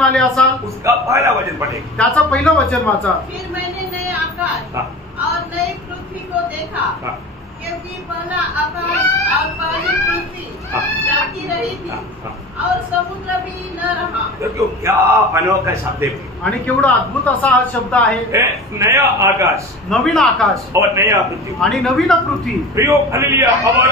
आले असाल. उसका पहला वचन पढ़ेंगे. त्याचं पहिलं वचन वाचा. फिर मैंने नए आकाश हाँ. और नई पृथ्वी को देखा, हाँ. क्योंकि पहला आकाश और पहली पृथ्वी हाँ. जाती रही थी हाँ. और समुद्र भी न रहा. क्योंकि क्या अनोखा शब्द है. आणि केवढा अद्भुत असा हा शब्द आहे. नया आकाश नवीन आकाश और नया पृथ्वी. आणि नवीन पृथ्वी. प्रियो हालेलुया. और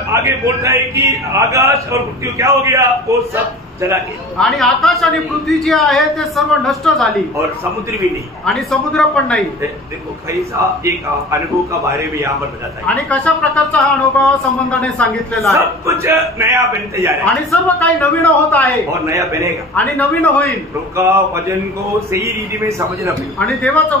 आगे बोलता है कि आकाश और पृथ्वी क्या हो गया, वो सब चला गया. आणि आकाश आणि पृथ्वी जी आहे ते सर्व नष्ट झाली. और समुद्र भी नहीं. आणि समुद्र पण नाही. देखो कैसा एक अनुभव का बारे में यहाँ पर बताता है. आणि कशा प्रकारचा हा अनुभव संबंधाने सांगितलेला आहे. सब कुछ नया बनते जा रहा है आणि सर्व काही नवीन होत आहे और नया बनेगा. आणि नवीन होईल. प्रभु का वचन को सही रीति में समझना पड़ेगा. आणि देवाचं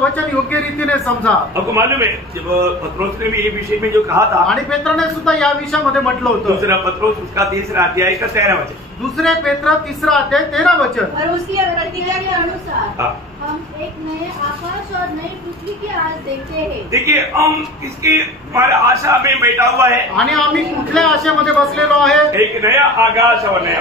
वचन योग्य रीतीने समजा. आपको मालूम है जब पत्रोस ने भी ये विषय में जो कहा था, आणि पेत्राने सुद्धा या विषयामध्ये म्हटलं होतं. दूसरा पत्रोस उसका 3रा अध्याय का 13 वचन. दुसरे पेत्र 3रा अध्याय 13 वचन. और उसकी प्रतिज्ञा के अनुसार हाँ. हम एक नए आकाश और नई पृथ्वी की आज देखते हैं. देखिए, हम किसकी हमारे आशा में बैठा हुआ है. आणि आम्ही कुठल्या आशेमध्ये बसलेलो आहे. एक नया आकाश और नया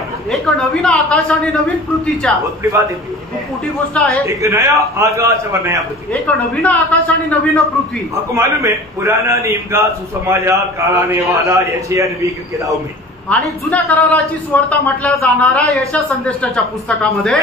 पृथ्वी. एक नवीन आकाश आणि नवीन पृथ्वीच्या. बहुत बड़ी बात है. खूप मोठी गोष्ट आहे. एक नया आकाश और नया पृथ्वी. एक नवीन आकाश आणि नवीन पृथ्वी. आपको मालूम है पुराना नियम का सुसमाचार कराने वाला यशायाह नबी की किताब में, आणि जुन्या कराराची सुवार्ता म्हटल्या जाणाऱ्या यशा संदेशाच्या पुस्तकामध्ये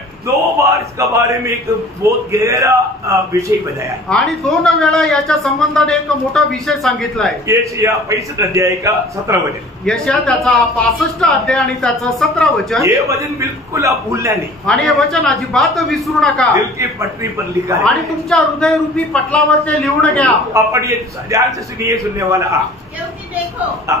2 बार इसका बारे में एक बहुत गहरा विषय बताया. आणि 2 वेळा याच्या संबंधाने एक मोठा विषय सांगितलाय. यशायाह 65 अध्याय का 17 वचन. यशा त्याचा 65 अध्याय आणि त्याचं 17 वचन. ये वचन बिल्कुल आप भूलना नहीं. आणि हे वचन अजिबात विसरू नका. दिल की पटरी पर लिखा है. आणि तुमच्या हृदयरूपी पटलावर ते लिहून घ्या. आपण ये ध्यान से सुनिए, सुनने वाला. क्योंकि देखो, हाँ.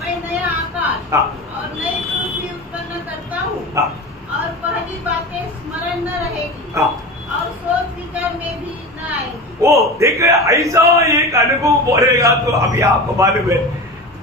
मैं नया आकाश हाँ. और नई पृथ्वी उत्पन्न करता हूँ, हाँ. और पहली बातें स्मरण न रहेगी, हाँ. और सोच विचार में भी न आएगी. वो देखो, ऐसा एक अनुभव बोलेगा तो अभी आपको मालूम है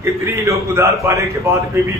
कितनी लोग उधार पाने के बाद में भी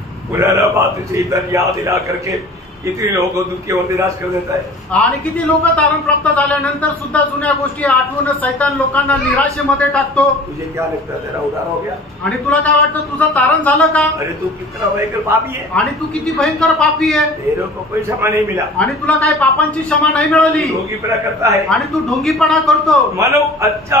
पुराना बात चेतन याद दिला करके कितनी लोगों को दुखी और निराश कर देता है. आणि किती लोक तारण प्राप्त झाल्यानंतर सुद्धा जुन्या गोष्टी आठवून सैतान लोकांना निराशेमध्ये टाकतो. तुझे क्या लगता है तेरा उधार हो गया? आणि तुला काय वाटतं तुझं तारण झालं का? अरे तू कितना भयंकर पापी है. आणि तू किती भयंकर पापी आहे. तेरे को कोई क्षमा नहीं मिला. आणि तुला काय पापांची क्षमा नाही मिळाली. ढोंगीपना करता है. आणि तू ढोंगीपणा करतो. मानो अच्छा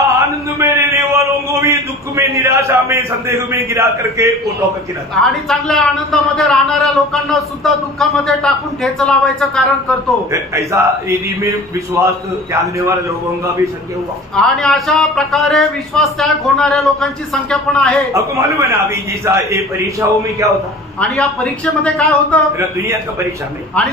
आनंद में रहने वालों को भी दुख में निराश निराशा में संदेह में गिरा करके वो ठोकर गिराता। आणि चांगल्या आनंदामध्ये राहणाऱ्या लोकांना सुद्धा दुःखामध्ये टाकून ठेच लावायचं कारण करतो। ऐसा यदि में विश्वास त्यागने वाले लोगों का भी संख्या हुआ, आणि अशा प्रकारे विश्वास त्याग होणाऱ्या लोकांची संख्या पण आहे। आपको मालूम है ना अभी जैसा ये परीक्षाओं में क्या होता, आणि या परीक्षेमध्ये काय होतं, दुनिया का परीक्षा में आणि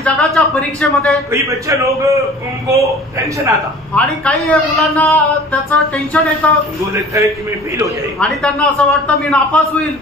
जगाच्या परीक्षेमध्ये कई बच्चे लोग उनको टेंशन आता, आणि काही मुलांना त्याचं टेन्शन येतं, उनको लगता है कि मैं फेल हो जाएगी, आणि त्यांना असं वाटतं मी नापास होईल,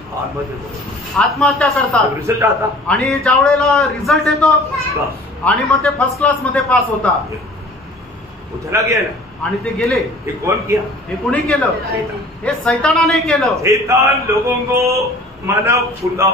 आत्महत्या करतात। रिजल्ट आता आणि ज्या वेळेला रिझल्ट येतो बस आणि मग ते फर्स्ट क्लास मध्ये पास होतात, वो चला गया ना। आणि ते गेले। ये कौन किया? हे कोणी केलं? हे सैतानाने केलं। शैतान लोगों को मानव खुदा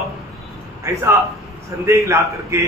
ऐसा संदेह ला करके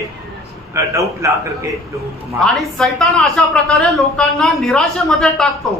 डाउट ला करके लोगों को मार, आणि सैतान अशा प्रकारे लोकांना निराशेमध्ये टाकतो।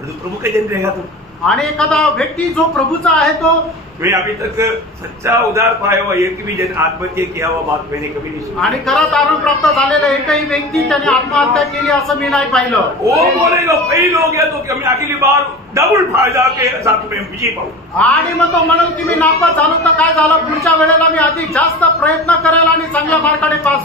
प्रभु का जन रहेगा तो, आणि एखादा व्यक्ती जो प्रभूचा आहे तो, मैं अभी तक सच्चा उद्धार पाया हुआ एक भी जन आत्महत्या किया हुआ बात मैंने कभी नहीं सुनी। आणि खरं तारण प्राप्त झालेला एकही व्यक्ती त्याने आत्महत्या केली असं मी नाही पाहिलं। वो बोलेगा फेल हो गया तो कि मैं अगली बार डबल फायदा के साथ में विजय पाऊं, आणि मग तो म्हणून की मी नापास झालो तर काय झालं, पुढच्या वेळेला मी अधिक जास्त प्रयत्न करेल आणि चांगल्या मार्काने पास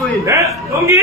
होईल। होंगी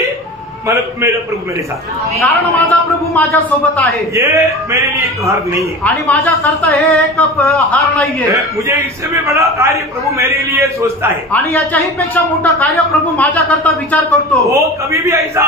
मतलब मेरा प्रभु मेरे साथ, कारण माझा प्रभू माझ्या सोबत आहे। ये मेरे लिए एक हार नहीं है, आणि माझ्या करता हे एक हार नाहीये। मुझे इससे भी बड़ा कार्य प्रभु मेरे लिए सोचता है, आणि याच्याही पेक्षा मोठं कार्य प्रभू माझ्या करता विचार करतो। वो कभी भी ऐसा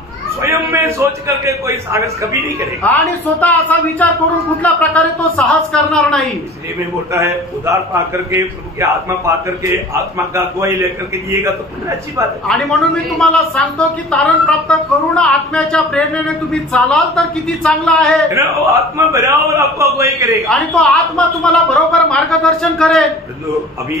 स्वयं में सोच करके कोई साहस कभी नहीं करेगा, आणि स्वतः असा विचार करून कुठल्या प्रकारे तो साहस करणार नाही। इसलिए मैं बोलता है उधार पा करके प्रभु की आत्मा पा करके आत्मा का गवाही लेकर के दिएगा तो कितना अच्छी बात है। आणि म्हणून मी तुम्हाला सांगतो की तारण प्राप्त करून आत्म्याच्या प्रेरणेने तुम्ही चालाल तर किती चांगलं आहे। वो आत्मा बराबर आपको अगुवाई करेगा, आणि तो आत्मा तुम्हाला बरोबर मार्गदर्शन करेल। अभी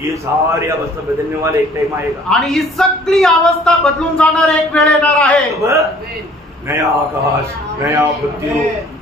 ये सारी अवस्था बदलने वाला एक टाइम आएगा, आणि ही सगळी अवस्था बदलून जाणार एक वेळ येणार आहे। नया आकाश, नया पृथ्वी,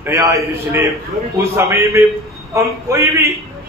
नया यरूशलेम, उस समय में हम कोई भी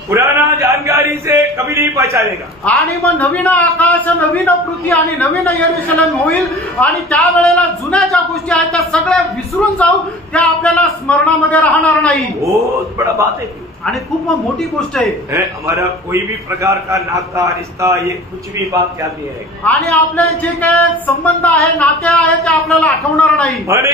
पुराना जानकारी से कभी नहीं पहचानेगा। आणि मग नवीन आकाश, नवीन पृथ्वी आणि नवीन यरूशलेम होईल, आणि त्यावेळेला जुन्या ज्या गोष्टी आहेत त्या सगळ्या विसरून जाऊ, त्या आपल्याला स्मरणामध्ये राहणार नाही। बहुत बड़ा बात है आणि खूप मोठी गोष्ट आहे। हमारा कोई भी प्रकार का नाता रिश्ता ये कुछ भी बात याद नहीं है, आणि आपले जे काही संबंध आहे, नाते आहे ते आपल्याला आठवणार नाही। पहले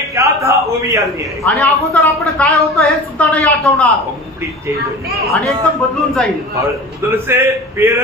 क्या था वो भी याद नहीं है, आणि अगोदर आपण काय होतं हे सुद्धा नाही आठवणार, कंप्लीट चेंज हो जाएगा आणि एकदम बदलून जाईल। और उधर से फिर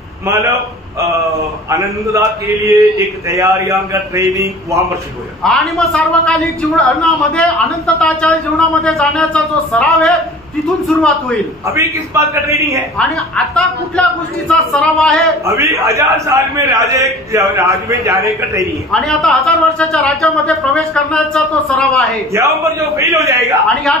मानव आनंददा के लिए एक तैयारियां का ट्रेनिंग वहां पर शुरू है। आणि मग सार्वकालिक जीवनामध्ये अनंतताच्या जीवनामध्ये जाण्याचा जो सराव आहे तिथून सुरुवात होईल। अभी किस बात का ट्रेनिंग है? आणि आता कुठल्या गोष्टीचा सराव आहे? अभी 1000 साल में राज्य में जाने का ट्रेनिंग है, आणि आता 1000 वर्षाच्या राज्यामध्ये प्रवेश करण्याचा तो सराव आहे। यहाँ पर जो फेल हो जाएगा आणि या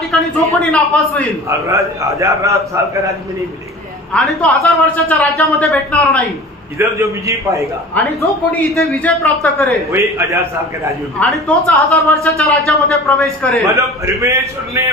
ठिकाणी जो कोणी नापास होईल 1000 साल का राज्य में नहीं मिलेगा, आणि तो 1000 वर्षाच्या राज्यामध्ये भेटणार नाही। इधर जो विजय पाएगा आणि जो कोणी इथे विजय प्राप्त करेल वही 1000 साल के राज्य में, आणि तोच 1000 वर्षाच्या राज्यामध्ये प्रवेश करेल। मतलब परमेश्वर ने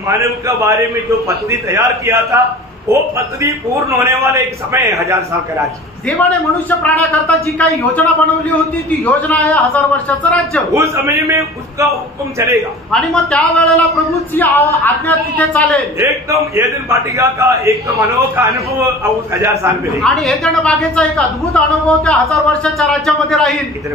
मानव के बारे में जो पद्धति तैयार किया था वो पद्धति पूर्ण होने वाला एक समय है 1000 साल का राज्य। देवाने मनुष्य प्राण्याकरता जी काही योजना बनवली होती ती योजना आहे 1000 वर्षाचं राज्य। उस समय में उसका हुक्म चलेगा, आणि मग त्या वेळेला प्रभूची आज्ञा तिथे चालेल। एकदम एदन वाटिका का एकदम अनोखा अनुभव उस 1000 साल में। आणि एदन बागेचा एक अद्भुत अनुभव त्या 1000 वर्षाच्या राज्यामध्ये राहील। कितनी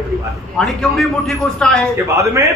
बड़ी बात है, आणि केवढी मोठी गोष्ट आहे। इसके बाद में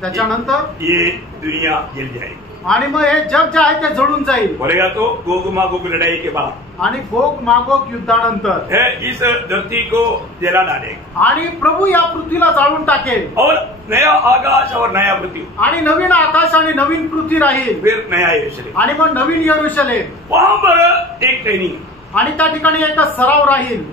त्याच्यानंतर ये दुनिया जल जाएगी, आणि मग हे जग जे आहे ते जळून जाईल। बोलेगा तो गोग मागोग लड़ाई के बाद, आणि गोग मागोग युद्धानंतर है इस धरती को जला डालेगा, आणि प्रभू या पृथ्वीला जाळून टाकेल, और नया आकाश और नया पृथ्वी, आणि नवीन आकाश आणि नवीन पृथ्वी राहील, फिर नया यरूशलेम, आणि मग नवीन यरूशलेम। वहां पर एक ट्रेनिंग, आणि त्या ठिकाणी एक सराव राहील।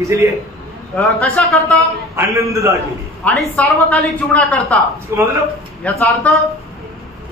इसलिए कशा करता? आनंददा के लिए, आणि सार्वकालिक जीवनाकरता। इसका मतलब याचा अर्थ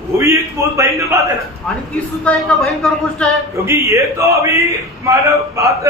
वो भी एक बहुत भयंकर बात है ना, आणि ती सुद्धा एक भयंकर गोष्ट आहे। क्योंकि ये तो अभी मानव बात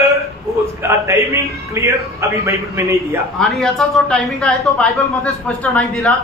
उसका टाइमिंग क्लियर अभी बाइबल में नहीं दिया, आणि याचा जो टायमिंग आहे तो बायबल मध्ये स्पष्ट नाही दिला।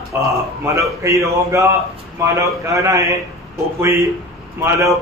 मानव कई लोगों का मानव कहना है वो कोई मानव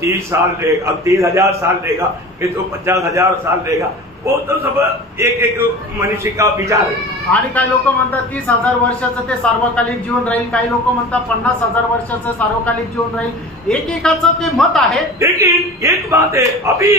30 साल रहेगा, अब 30,000 साल रहेगा, फिर तो 50,000 साल रहेगा, वो तो सब एक एक मनुष्य का विचार है। आणि काही लोक म्हणतात 30,000 वर्षाचं ते सार्वकालिक जीवन राहील, काही लोक म्हणतात 50,000 वर्षाचं सार्वकालिक जीवन राहील, एकेकाचं ते मत आहे। लेकिन एक बात है, अभी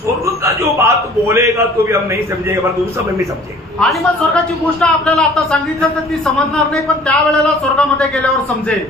स्वर्ग का जो बात बोलेगा तो भी हम नहीं समझेगा, पर उस समय में समझेगा। आणि मग स्वर्गाची गोष्ट आपल्याला आता सांगितलं तर ती समजणार नाही, पण त्यावेळेला स्वर्गामध्ये गेल्यावर समजेल।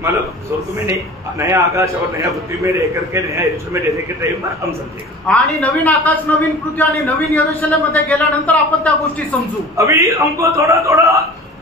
मतलब स्वर्ग में नहीं, नया आकाश और नया पृथ्वी में रह करके नया यरूशलेम में रहने के टाइम में हम समझेगा। आणि नवीन आकाश, नवीन पृथ्वी आणि नवीन यरूशलेम मध्ये गेल्यानंतर आपण त्या गोष्टी समजू। अभी हमको थोड़ा थोड़ा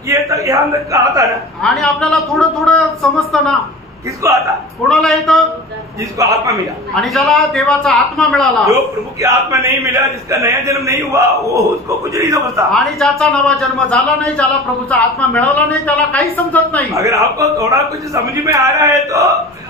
ये तक यहाँ तक का आता है, आणि आपल्याला थोडं थोडं समजतं ना। किसको आता? कोणाला येतं? जिसको आत्मा मिला। आणि ज्याला देवाचा आत्मा मिळाला। जो प्रभु की आत्मा नहीं मिला, जिसका नया जन्म नहीं हुआ, वो उसको कुछ नहीं समझता। आणि ज्याचा नवा जन्म झाला नाही, ज्याला प्रभूचा आत्मा मिळाला नाही, त्याला काही समजत नाही। अगर आपको थोड़ा कुछ समझ में आ रहा है तो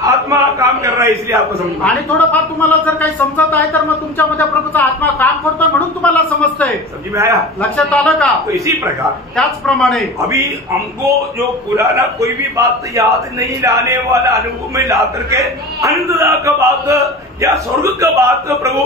आत्मा काम कर रहा है, इसलिए आपको समझ में। आणि थोडंफार तुम्हाला जर काही समजत आहे तर मग तुमच्यामध्ये प्रभूचा आत्मा काम करतोय म्हणून तुम्हाला समजतंय। समझ में आया? लक्षात आलं का? तो इसी प्रकार त्याचप्रमाणे अभी हमको जो पुराना कोई भी बात याद नहीं लाने वाला अनुभव में ला करके अनंतता का बात या स्वर्ग का बात प्रभु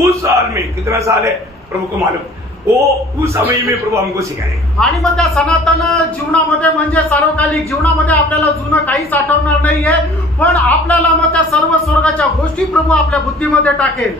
उस साल में, कितना साल है प्रभु को मालूम, वो उस समय में प्रभु हमको सिखाएगा। आणि मग त्या सनातन जीवनामध्ये म्हणजे सार्वकालिक जीवनामध्ये आपल्याला जुनं काहीच आठवणार नाहीये, पण आपल्याला मग त्या सर्व स्वर्गाच्या गोष्टी प्रभू आपल्या बुद्धीमध्ये टाकेल,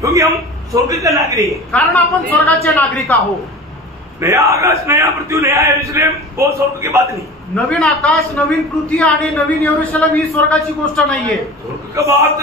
क्योंकि हम स्वर्ग का नागरिक है। कारण आपण स्वर्गाचे नागरिक आहोत। नया आकाश, नया पृथ्वी, नया यरूशलेम, वो स्वर्ग की बात नहीं। नवीन आकाश, नवीन पृथ्वी आणि नवीन यरूशलेम ही स्वर्गाची गोष्ट नाहीये। स्वर्ग का बात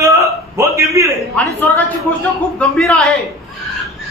बहुत गंभीर है। आणि स्वर्गाची गोष्ट खूप गंभीर आहे।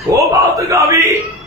वो बात का अभी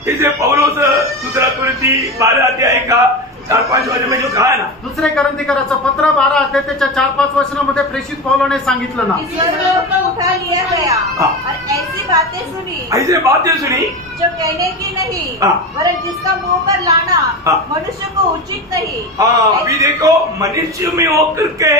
जैसे पौलुस दूसरा कुरिन्थी 12 अध्याय का 4-5 वचन में जो कहा है ना, दुसरे कोरिन्थीकराचं पत्र 12 अध्याय त्याच्या 4-5 वचनामध्ये प्रेषित पौलाने सांगितलं ना, ईश्वर को उठा लिया गया हाँ। और ऐसी बातें सुनी ऐसे बातें सुनी जो कहने की नहीं, हाँ। वरन जिसका मुंह पर लाना हाँ। मनुष्य को उचित नहीं। हाँ, अभी देखो मनुष्य में होकर के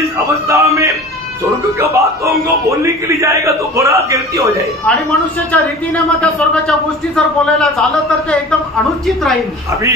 इस अवस्था में स्वर्ग का बात तो हमको बोलने के लिए जाएगा तो बड़ा गिरती हो जाएगा। आणि मनुष्याच्या रीतीने मग त्या स्वर्गाच्या गोष्टी जर बोलायला झालं तर ते एकदम अनुचित राहील। अभी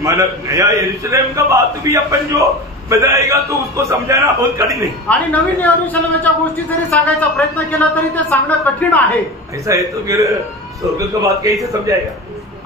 मतलब नया यरूशलेम का बात भी अपन जो बताएगा तो उसको समझाना बहुत कठिन है। आणि नवीन यरूशलेमच्या गोष्टी जरी सांगायचा प्रयत्न केला तरी ते सांगणं कठीण आहे। ऐसा है तो फिर स्वर्ग का बात कैसे समझाएगा?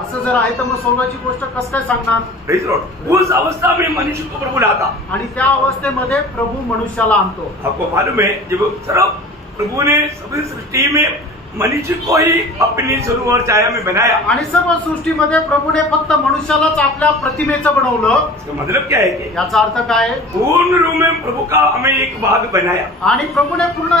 असं जर आहे तर मग स्वर्गाची गोष्ट कसं काय सांगणार? Praise the Lord। उस अवस्था में मनुष्य को प्रभु लाता, आणि त्या अवस्थेमध्ये प्रभू मनुष्याला आणतो। आपको मालूम है जब सिर्फ प्रभु ने सभी सृष्टि में मनुष्य को ही अपनी स्वरूप और छाया में बनाया, आणि सर्व सृष्टीमध्ये प्रभूने फक्त मनुष्यालाच आपल्या प्रतिमेचं बनवलं। इसका मतलब क्या है कि याचा अर्थ काय? पूर्ण रूप में प्रभु का हमें एक भाग बनाया, आणि प्रभूने पूर्ण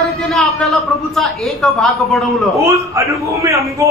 रीतीने आपल्याला प्रभूचा एक भाग बनवलं। उस अनुभव में हमको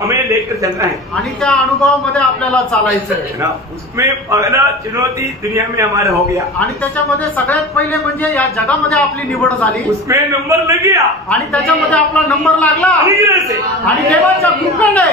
हमें लेकर चलना है, आणि त्या अनुभवामध्ये आपल्याला चालायचं है आहे। ना। उसमें पहला चुनौती दुनिया में हमारा हो गया, आणि त्याच्यामध्ये सगळ्यात पहिले म्हणजे या जगामध्ये आपली निवड झाली, उसमें नंबर लग गया आणि त्याच्यामध्ये आपला नंबर लागला, अनुग्रह से। आणि देवाच्या कृपेने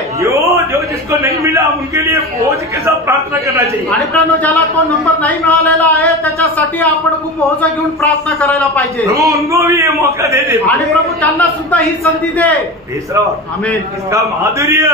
जो जिसको नहीं मिला उनके लिए बोझ के साथ प्रार्थना करना चाहिए। आणि प्रणव ज्याला तो नंबर नाही मिळालेला आहे त्याच्यासाठी आपण खूप ओझं घेऊन प्रार्थना करायला पाहिजे, प्रभु उनको भी ये मौका दे दे, आणि प्रभू त्यांना सुद्धा ही संधी दे। तीसरा आमेन। इसका माधुर्य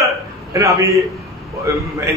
है ना। अभी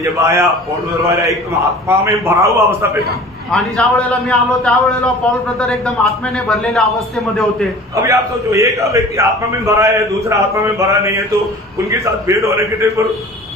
जब आया पौलुस वाला एकदम आत्मा में भरा हुआ अवस्था पे था, आणि ज्या वेळेला मी आलो त्यावेळेला पौल ब्रदर एकदम आत्म्याने भरलेल्या अवस्थेमध्ये होते। अभी आप सोचो एक व्यक्ति आत्मा में भरा है, दूसरा आत्मा में भरा नहीं है, तो उनके साथ भेद होने के टाइम पर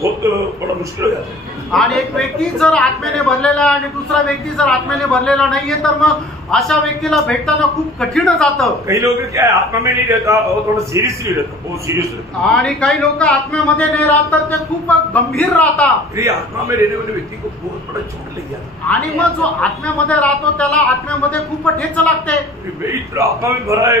बहुत बड़ा मुश्किल हो जाता है। आणि एक व्यक्ती जर आत्म्याने भरलेला आहे आणि दुसरा व्यक्ती जर आत्म्याने भरलेला नाहीये तर मग अशा व्यक्तीला भेटताना खूप कठीण जातं। कई लोग क्या है आत्मा में नहीं रहता और थोड़ा सिरियसली रहता, बहुत सीरियस रहता, आणि काही लोक आत्म्यामध्ये नाही राहत तर ते खूप गंभीर राहतात। फिर आत्मा में रहने वाले व्यक्ति को बहुत बड़ा चोट लग जाता। आणि मग जो आत्म्यामध्ये राहतो त्याला आत्म्यामध्ये खूप ठेच लागते। मैं इतना आत्मा में भरा है,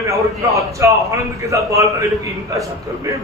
मैं और इतना अच्छा आनंद के साथ बाल रहे, लेकिन इनका शक्ल में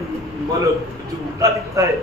मतलब जो उल्टा दिखता है।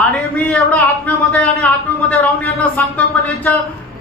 आणि मी एवढं आत्म्यामध्ये आणि आत्म्यामध्ये राहून यांना सांगतोय पण यांच्या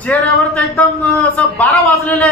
चेहऱ्यावर ते एकदम असं 12 वाजलेले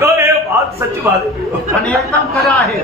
तो ये बात सच्ची बात है आणि एकदम खरं आहे।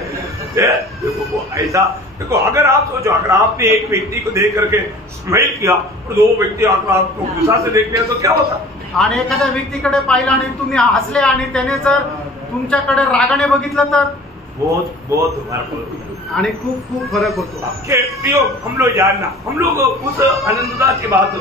देखो ऐसा देखो, अगर आप सोचो अगर आपने एक व्यक्ति को देख करके स्माइल किया और दो व्यक्ति आपको गुस्सा से देख लिया तो क्या होता? आणि एखाद्या व्यक्तीकडे पाहिलं आणि तुम्ही हसले आणि त्याने जर तुमच्याकडे रागाने बघितलं तर बहुत बहुत फर्क होता है आणि खूप खूप फरक होतो। प्रियो हम लोग जानना, हम लोग उस आनंदता की बात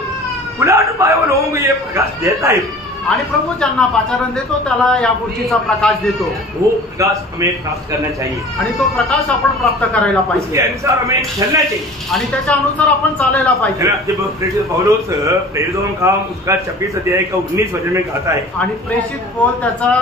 उलट पाए लोगों को ये प्रकाश देता है। आणि प्रभु ज्यांना पाचारण देतो त्याला या गोष्टीचा प्रकाश देतो. वो प्रकाश हमें प्राप्त करना चाहिए आणि तो प्रकाश आपण प्राप्त करायला उसके पाहिजे अनुसार हमें चलना चाहिए. आणि त्याच्या अनुसार आपण चालायला पाहिजे. जब प्रेरित पौलुस प्रेरितों का उसका 26 अध्याय का 19 वचन में कहता है, आणि प्रेषित पौल त्याचा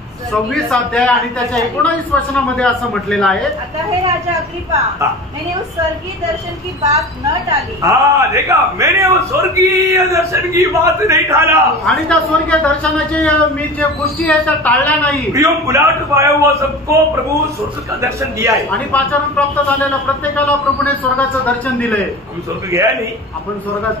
26 अध्याय आणि त्याच्या 19 वचनामध्ये असं म्हटलेलं आहे. अतः हे राजा अग्रिप्पा, मैंने उस स्वर्गीय दर्शन की बात न टाली. हाँ देखा, मैंने वो स्वर्गीय दर्शन की बात नहीं टाला. आणि त्या स्वर्गीय दर्शनाची मी जे गोष्टी आहेत त्या टाळल्या नाही. प्रियो बुलाट पाया हुआ सबको प्रभु स्वर्ग का दर्शन दिया है. आणि पाचारण प्राप्त झालेल्या प्रत्येकाला प्रभूने स्वर्गाचं दर्शन दिलंय. हम स्वर्ग गया नहीं, आपण स्वर्गात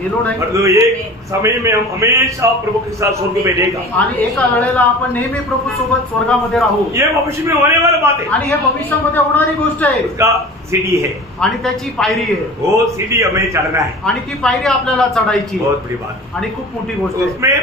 गेलो नाही, परंतु एक समय में हम हमेशा प्रभु के साथ स्वर्ग में रहेगा. आणि एका वेळेला आपण नेहमी प्रभू सोबत स्वर्गामध्ये राहू. ये भविष्य में होने वाली बात है. आणि हे भविष्यामध्ये होणारी गोष्ट आहे. उसका सीढ़ी है, आणि त्याची पायरी आहे. वो सीढ़ी हमें चढ़ना है. आणि ती पायरी आपल्याला चढायची. बहुत बड़ी बात. आणि खूप मोठी गोष्ट आहे. उसमें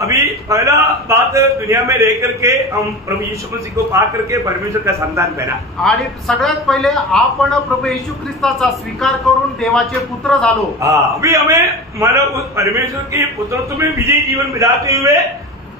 अभी पहला बात, दुनिया में रह करके हम प्रभु यीशु मसीह को पा करके परमेश्वर का संतान बना. आणि सगळ्यात पहिले आपण प्रभू येशू ख्रिस्ताचा स्वीकार करून देवाचे पुत्र झालो. अभी हमें मानव उस परमेश्वर के पुत्रत्व में विजयी जीवन मिलाते हुए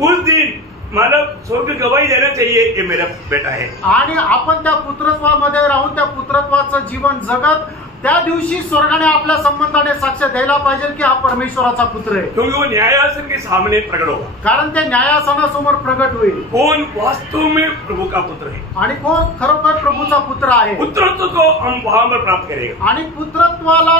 उस दिन मानव स्वर्ग गवाही देना चाहिए, ये मेरा बेटा है. आणि आपण त्या पुत्रत्वामध्ये राहून त्या पुत्रत्वाचं जीवन जगत त्या दिवशी स्वर्गाने आपल्या संबंधाने साक्ष द्यायला पाहिजे की हा परमेश्वराचा पुत्र आहे. क्योंकि वो न्यायासन के सामने प्रकट होगा. कारण ते न्यायासनासमोर प्रगट होईल. कौन वास्तव में प्रभु का पुत्र है आणि कोण खरोखर प्रभूचा पुत्र आहे. पुत्रत्व को हम वहां पर प्राप्त करेंगे. आणि पुत्रत्वाला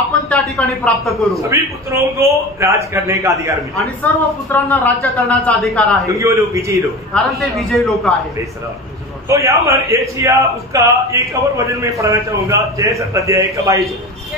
आपण त्या ठिकाणी प्राप्त करू. सभी पुत्रों को राज करने का अधिकार मिला. आणि सर्व पुत्रांना राज्य करण्याचा अधिकार आहे. क्योंकि वो लोग विजयी लोग, कारण ते विजयी लोक आहेत. तो यहाँ पर एशिया उसका एक और वचन में पढ़ना चाहूंगा, 66 अध्याय का 22.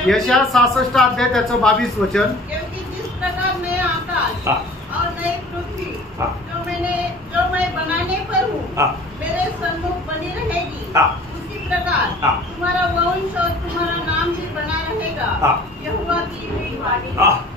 यशया 66 अध्याय त्याचं 22 वचन. क्योंकि जिस प्रकार नए आकाश हाँ. और नई पृथ्वी हाँ. जो मैं बनाने पर हूँ हाँ. मेरे सम्मुख बनी रहेगी, हाँ. उसी प्रकार हाँ. तुम्हारा वंश और तुम्हारा नाम भी बना रहेगा. हाँ. यहोवा की हुई वाणी.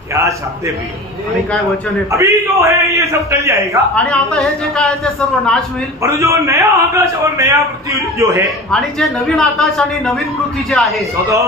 क्या शब्द है. आणि काय वचन आहे. अभी जो है ये सब टल जाएगा. आणि आता हे जे काय आहे ते सर्व नाश होईल. और जो नया आकाश और नया पृथ्वी जो है, आणि जे नवीन आकाश आणि नवीन पृथ्वी जे आहे सदा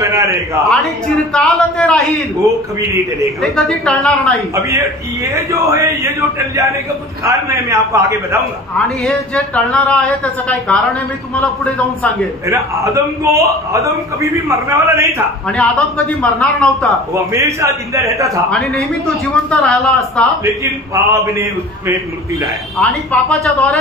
बना रहेगा. आणि चिरकाल ते राहील. वो कभी नहीं ते टलेगा. कधी टळणार नाही. अब ये जो है, ये जो टल जाने का कुछ कारण है, मैं आपको आगे बताऊंगा. आणि हे जे टळणारं आहे त्याचं काही कारण आहे, मी तुम्हाला पुढे जाऊन सांगेन. है ना. आदम कभी भी मरने वाला नहीं था. आणि आदम कधी मरणार नव्हता. वो हमेशा जिंदा रहता था. आणि नेहमी तो जिवंत राहिला असता. लेकिन पाप ने उसमें मृत्यु लाया. आणि पापाच्या द्वारे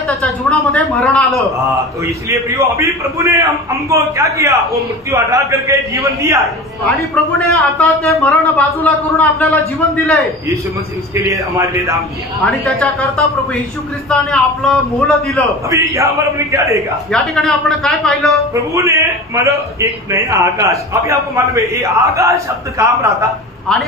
त्याच्या जीवनामध्ये मरण आलं. तो इसलिए प्रियो, अभी प्रभु ने हमको क्या किया, वो मृत्यु हटा करके जीवन दिया है. आणि प्रभूने आता ते मरण बाजूला करून आपल्याला जीवन दिले. यीशु मसीह उसके लिए हमारे लिए दाम दिया. आणि त्याच्याकरता प्रभू येशू ख्रिस्ताने आपलं मोल दिलं. अभी यहाँ पर हमने क्या देखा, या ठिकाणी आपण काय पाहिलं. प्रभु ने मतलब एक नया आकाश. अभी आपको मालूम है ये आकाश शब्द काम रहा था. आणि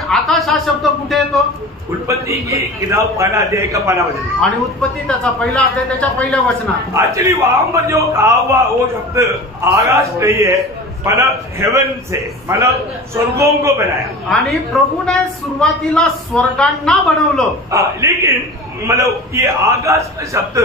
आकाश हा शब्द कुठे येतो. उत्पत्ति की किताब पहला अध्याय का 15 वचन. आणि उत्पत्ती त्याचा पहिला अध्याय त्याच्या पहिल्या वचनात. एक्चुअली वहां पर जो कहा हुआ वो शब्द आकाश नहीं है, मतलब हेवन से, मतलब स्वर्गों को बनाया. आणि प्रभूने सुरुवातीला स्वर्गांना बनवलं. लेकिन मतलब ये आकाश का शब्द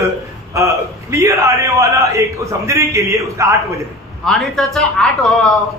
क्लियर आने वाला एक समझने के लिए उसका 8 वचन. आणि त्याचा 8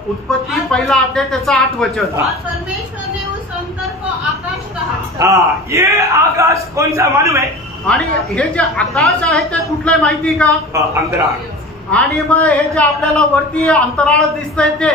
उत्पत्ती पहिला अध्याय त्याचा 8 वचन. और परमेश्वर ने उस अंतर को आकाश कहा. ये आकाश कौन सा मालूम है. आणि हे जे आकाश आहे ते कुठलं माहिती का. अंतराळ. आणि मग हे जे आपल्याला वरती अंतराळ दिसतंय ते,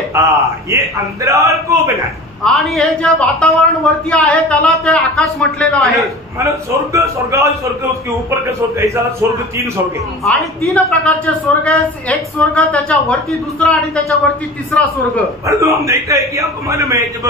ये अंतराळ को बनाया. आणि हे जे वातावरण वरती आहे त्याला ते आकाश म्हटलेलं आहे. मतलब स्वर्ग उसके ऊपर का स्वर्ग, ऐसा स्वर्ग 3 स्वर्ग है. आणि 3 प्रकारचे स्वर्ग आहे. एक स्वर्ग, त्याच्या वरती दुसरा आणि त्याच्या वरती तिसरा स्वर्ग. परंतु हम देखते हैं कि आपको मालूम है, जब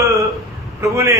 प्रभु ने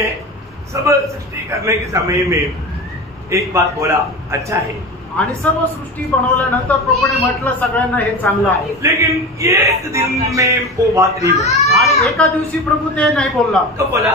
सब सृष्टि करने के समय में एक बात बोला, अच्छा है. आणि सर्व सृष्टी बनवल्यानंतर प्रभूने म्हटलं सगळ्यांना हे चांगलं आहे. लेकिन एक दिन में वो बात नहीं बोला. आणि एका दिवशी प्रभू ते नाही बोलला. कब बोला.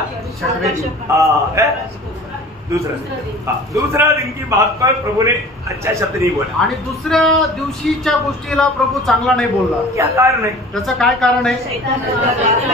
दूसरा दिन की बात पर प्रभु ने अच्छा शब्द नहीं बोला। आणि दुसऱ्या दिवशीच्या गोष्टीला प्रभू चांगला नाही बोलला। क्या कारण है? त्याचं काय कारण आहे?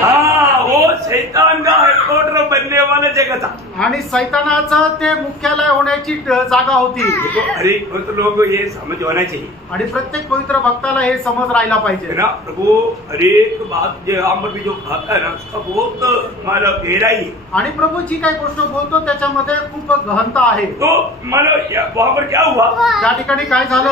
हाँ, वो शैतान का हेडक्वार्टर बनने वाला जगह था। आणि सैतानाचं ते मुख्यालय होण्याची जागा होती। हर एक पवित्र लोग को ये समझ होना चाहिए आणि प्रत्येक पवित्र भक्ताला हे समज राहिला पाहिजे ना। प्रभु हर एक बात जो हम भी जो खाता है ना उसका बहुत हमारा गहराई है। आणि प्रभू जी काही गोष्ट बोलतो त्याच्यामध्ये खूप गहनता आहे। तो मतलब वहाँ पर क्या हुआ, त्या ठिकाणी काय झालं?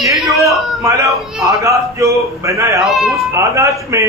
ये जो मतलब आकाश जो बनाया उस आकाश में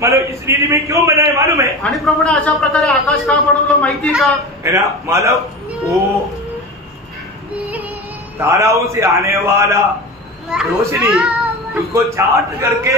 मतलब इस रीति में क्यों बनाया मालूम है? आणि प्रभूने अशा प्रकारे आकाश का बनवलं माहिती का? है ना, मतलब वो ताराओं से आने वाला रोशनी उसको चाट करके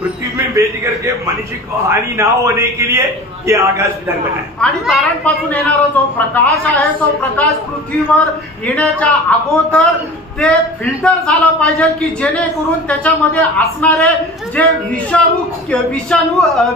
पृथ्वी में भेज करके मनुष्य को हानि ना होने के लिए ये आकाश विधान बना है। आणि तारांपासून येणारा जो प्रकाश आहे तो प्रकाश पृथ्वीवर येण्याच्या अगोदर ते फिल्टर झाला पाहिजे की जेणेकरून त्याच्यामध्ये असणारे जे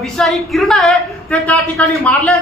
विषारी किरण आहे ते त्या ठिकाणी मारले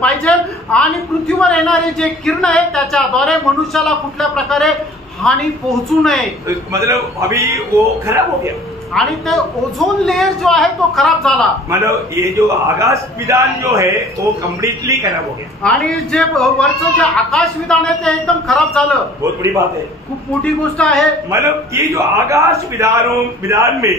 पाहिजे आणि पृथ्वीवर येणारे जे किरण आहे त्याच्याद्वारे मनुष्याला कुठल्या प्रकारे हानी पोहोचू नये। मतलब अभी वो खराब हो गया आणि ते ओझोन लेयर जो आहे तो खराब झाला। मतलब ये जो आकाश विधान जो है वो कम्प्लीटली खराब हो गया आणि जे वरचं जे आकाश विधान आहे ते एकदम खराब झालं। बहुत बड़ी बात है, खूप मोठी गोष्ट आहे। मतलब ये जो आकाश विधान में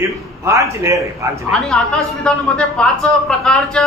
5 लेयर है, 5 लेयर आणि आकाश विधान मध्ये 5 प्रकारचे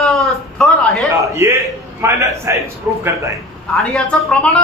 थर आहे। ये मतलब साइंस प्रूफ करता है आणि याचं प्रमाण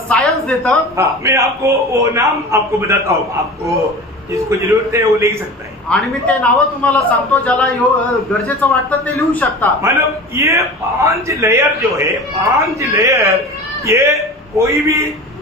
सायन्स देतं। हाँ, मैं आपको वो नाम आपको बताता हूँ, आपको जिसको जरूरत है वो लिख सकता है। आणि मी ते नाव तुम्हाला सांगतो ज्याला गरजेचं वाटतं ते लिहू शकता। मतलब ये 5 लेयर जो है 5 लेयर ये कोई भी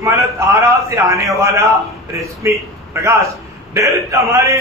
मतलब तारा से आने वाला रश्मि प्रकाश डायरेक्ट हमारे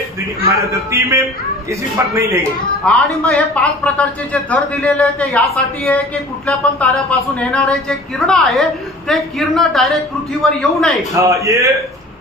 धरती में किसी पर नहीं लेंगे। आणि मग हे 5 प्रकारचे जे थर दिलेले ते यासाठी आहे की कुठल्या पण ताऱ्यापासून येणारे जे किरण आहे ते किरण डायरेक्ट पृथ्वीवर येऊ नये। हाँ, ये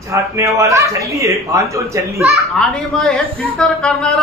छाटने वाला चलनी है, 5 चलनी है। आणि मग हे फिल्टर करणार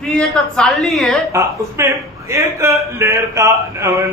ती एक चालणी आहे। हाँ, उसमें एक लेयर का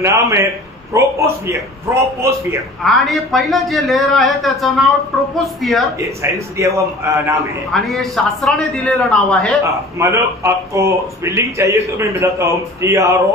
नाम है ट्रोपोस्फियर। ट्रोपोस्फियर आणि पहिलं जे लेयर आहे त्याचं नाव ट्रोपोस्फियर। ये साइंस दिया हुआ नाम है आणि हे शास्त्राने दिलेलं नाव आहे। मतलब आपको स्पेलिंग चाहिए तो मैं बताता हूँ, TROPOSPHERE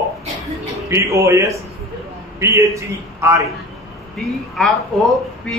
TROPOSPERE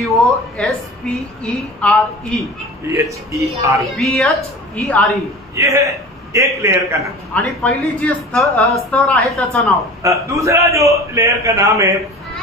ये है एक लेयर का नाम। आणि पहिली जी स्तर आहे त्याचं नाव। दूसरा जो लेयर का नाम है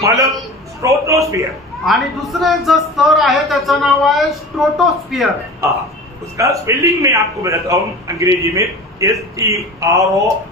मतलब स्ट्रोटोस्फियर। आणि दुसरं जो स्तर आहे त्याचं नाव आहे स्ट्रोटोस्फियर। उसका स्पेलिंग मैं आपको बताता हूँ अंग्रेजी में, STROTOSPHERE।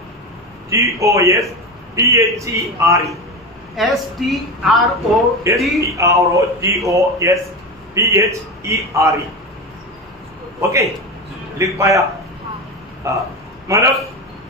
ओके, लिख पाया? मतलब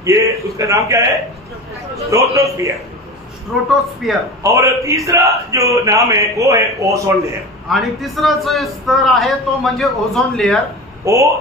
ये उसका नाम क्या है? स्ट्रोटोस्फियर। स्ट्रोटोस्फियर। और तीसरा जो नाम है वो है ओजोन लेयर। आणि तिसरा जो स्तर आहे तो म्हणजे ozone layer. OZONE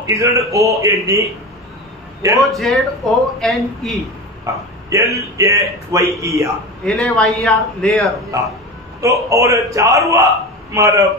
LAYER layer. तो और 4वां मतलब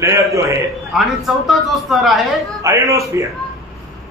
लेयर जो है आणि चौथा जो स्तर आहे आयोनोस्फियर।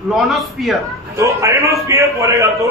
लॉनोस्फियर। तो आयोनोस्फियर बोलेगा तो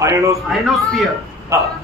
आयोनोस्फियर।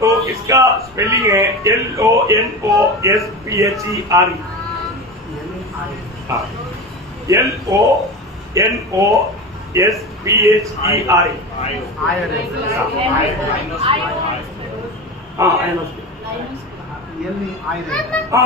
तो इसका स्पेलिंग है LONOSPHERE।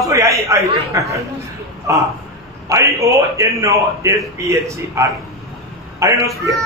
Sorry IONOSPHERE ionosphere.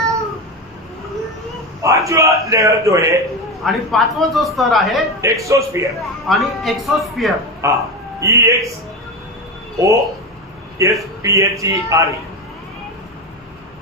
5वां लेयर जो है आणि 5वां जो स्तर आहे एक्सोस्फियर आणि एक्सोस्फियर। EXOSPHERE।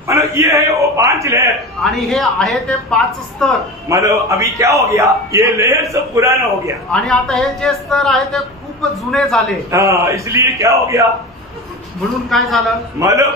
मतलब ये है वो 5 लेयर आणि हे आहे ते 5 स्तर। मतलब अभी क्या हो गया, ये लेयर सब पुराना हो गया आणि आता हे जे स्तर आहे ते खूप जुने झाले। इसलिए क्या हो गया, म्हणून काय झालं, मतलब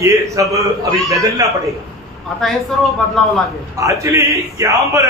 ये सब अभी बदलना पड़ेगा। आता हे सर्व बदलावं लागेल। एक्चुअली यहाँ पर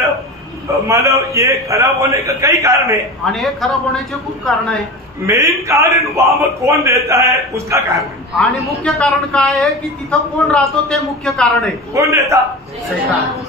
मतलब ये खराब होने का कई कारण है आणि हे खराब होण्याचे खूप कारण आहे. मेन कारण वहां पर कौन रहता है उसका कारण है. आणि मुख्य कारण काय आहे की तिथं कोण राहतो ते मुख्य कारण आहे. कौन रहता?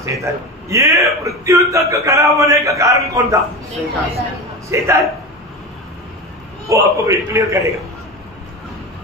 शैतान. ये मृत्यु तक खराब होने का कारण कौन था? शैतान. वो आपको क्लियर करेगा.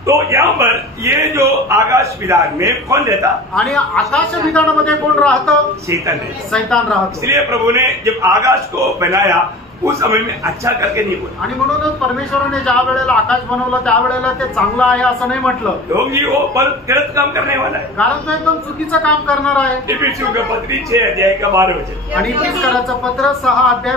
तो यहाँ पर ये जो आकाश विधान में कौन रहता? आणि आकाश विधानामध्ये कोण राहतं? शैतान रहता. शैतान राहतो. इसलिए प्रभु ने जब आकाश को बनाया उस समय में अच्छा करके नहीं बोला. आणि म्हणूनच परमेश्वराने ज्या वेळेला आकाश बनवलं त्यावेळेला ते चांगलं आहे असं नाही म्हटलं. क्योंकि वो पर गलत काम करने वाला है. कारण तो एकदम चुकीचं काम करणार आहे. इफिसियों का पत्री 6 अध्याय का 12 वचन. आणि इफिसियोचं पत्र 6 अध्याय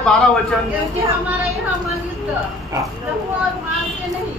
12 वचन. क्योंकि हमारा यहाँ मन युद्ध प्रभु और मान से नहीं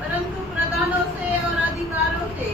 परंतु प्रधानों से और अधिकारों से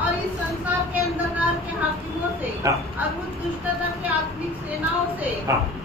और इस संसार के अंधकार के हाकिमों से और उस दुष्टता के आत्मिक सेनाओं से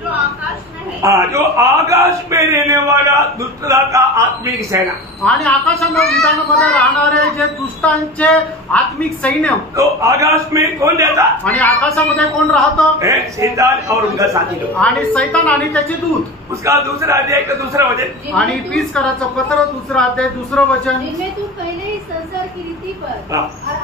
जो आकाश में है. जो आकाश में रहने वाला दुष्टता का आत्मिक सेना. आणि आकाशामध्ये विधानामध्ये राहणारे जे दुष्टांचे आत्मिक सैन्य. तो आकाश में कौन रहता? आणि आकाशामध्ये कोण राहतो? शैतान और उनका साथी लोग. आणि सैतान आणि त्याचे दूत. उसका दूसरा अध्याय का दूसरा वचन. आणि इफिसियोचं पत्र 2 अध्याय 2 वचन. जिनमें तू पहले ही संसार की रीति पर और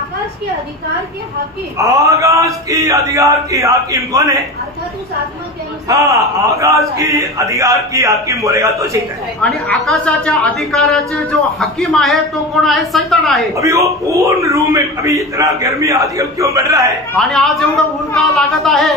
आकाश के अधिकार के हाकिम. आकाश की अधिकार की हाकिम कौन है? अर्थात उस आत्मा के अनुसार. हाँ, आकाश की अधिकार की हाकिम बोलेगा तो शैतान. आणि आकाशाच्या अधिकाराचे जो हाकिम आहे तो कोण आहे? शैतान आहे. अभी वो पूर्ण रूप में अभी इतना गर्मी आजकल क्यों बढ़ रहा है आणि आज एवढं ऊन का लागत आहे.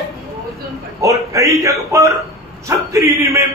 और कई जगह पर सक्रिय में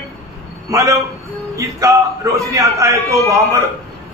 मतलब इसका रोशनी आता है तो वहां पर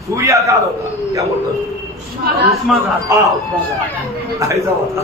सूर्याघात होता. क्या बोलते हैं? उष्माघात. ऐसा होता.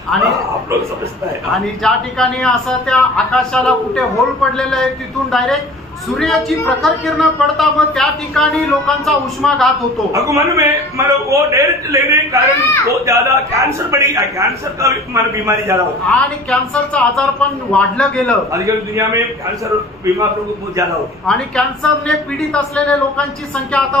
आणि आप लोग समजता है. आणि ज्या ठिकाणी असं त्या आकाशाला कुठे होल पडलेलं आहे तिथून डायरेक्ट सूर्याची प्रखर किरण पडता मग त्या ठिकाणी लोकांचा उष्माघात होतो. मन में मतलब वो डायरेक्ट लेने के कारण बहुत ज्यादा कैंसर बढ़ेगा. कैंसर का मतलब बीमारी ज्यादा होता. आणि कॅन्सरचा आजार पण वाढलं गेलं. आजकल दुनिया में कैंसर बीमार लोग बहुत ज्यादा होते. आणि कॅन्सरने पीडित असलेल्या लोकांची संख्या आता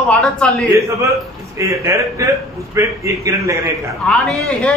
वाढत चालली. ये सब डायरेक्ट उसपे एक किरण लगने के कारण. आणि हे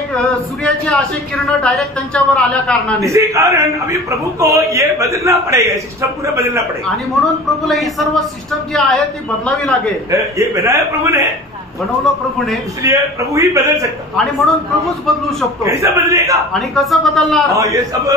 सूर्याचे असे किरण डायरेक्ट त्यांच्यावर आल्या कारणाने. इसी कारण अभी प्रभु को ये बदलना पड़ेगा. सिस्टम पूरा बदलना पड़ेगा. आणि म्हणून प्रभूला ही सर्व सिस्टम जी आहे ती बदलावी लागेल. ये बनाया प्रभु ने. बनवलं प्रभूने. इसलिए प्रभु ही बदल सकता. आणि म्हणून प्रभूच बदलू शकतो. कैसे बदलेगा? आणि कसं बदलणार? ये सब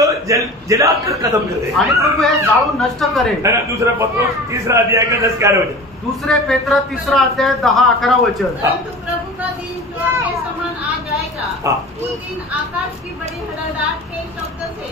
जलाकर खत्म कर दे. आणि प्रभू हे जाळून नष्ट करेल. दूसरा पत्रोस 3 अध्याय का 10-11 वचन. 2 पेत्र 3 अध्याय 10-11 वचन. परंतु प्रभु का दिन चोर के समान आ जाएगा. उस दिन आकाश की बड़ी हड़हड़ाहट के शब्द से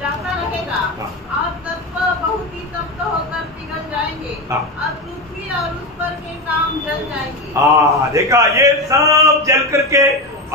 जाता रहेगा और तत्व बहुत ही तप्त होकर पिघल जाएंगे और पृथ्वी और उस पर के काम जल जाएंगे. देखा ये सब जल करके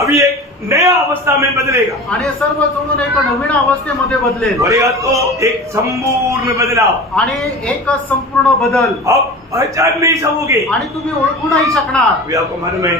अभी एक नया अवस्था में बदलेगा. आणि सर्व जोडून एक नवीन अवस्थेमध्ये बदलेल. बनेगा तो एक संपूर्ण बदलाव. आणि एक संपूर्ण बदल. अब पहचान नहीं सकोगे. आणि तुम्ही ओळखू नाही शकणार. आपको मालूम है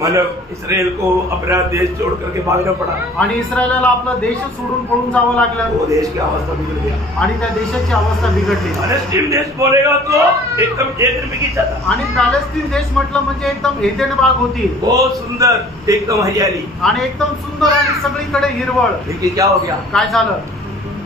मतलब इसराइल को अपना देश छोड़ करके भागना पड़ा. आणि इस्रायलला आपला देश सोडून पळून जावं लागलं. वो देश की अवस्था बिगड़ गया. आणि त्या देशाची अवस्था बिघडली. पॅलेस्टीन देश बोलेगा तो एकदम एदन बगीचा था. आणि पॅलेस्टीन देश म्हटलं म्हणजे एकदम एदेन बाग होती. बहुत सुंदर एकदम हरियाली. आणि एकदम सुंदर आणि सगळीकडे हिरवळ. लेकिन क्या हो गया? काय झालं?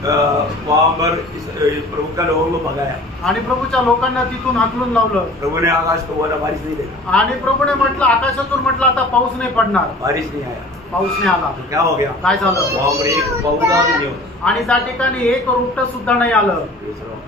वहां पर प्रभु का लोगों को भगाया. आणि प्रभूच्या लोकांना तिथून हाकलून लावलं. प्रभु ने आकाश को बोला बारिश नहीं देगा. आणि प्रभूने म्हटलं आकाशातून म्हटलं आता पाऊस नाही पडणार. बारिश नहीं आया. पाऊस नाही आला. तो क्या हो गया? काय झालं? वहां पर एक पौधा भी नहीं होता. आणि त्या ठिकाणी एक रुपट सुद्धा नाही आलं.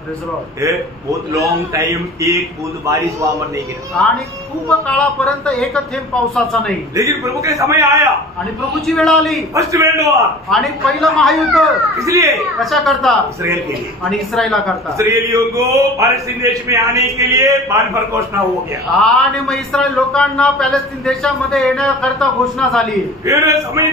बहुत लॉन्ग टाइम एक बूंद बारिश वहां पर नहीं गिरा. आणि खूप काळापर्यंत एक थेंब पावसाचा नाही. लेकिन प्रभु के समय आया. आणि प्रभूची वेळ आली. First world war. आणि पहिलं महायुद्ध. इसलिए कशा करता? इसराइल के लिए. आणि इस्रायला करता. इसराइलियों को पॅलेस्टीन देश में आने के लिए बाण पर घोषणा हो गया. आणि मग इस्रायल लोकांना पॅलेस्टीन देशामध्ये येण्याकरता घोषणा झाली. फिर समय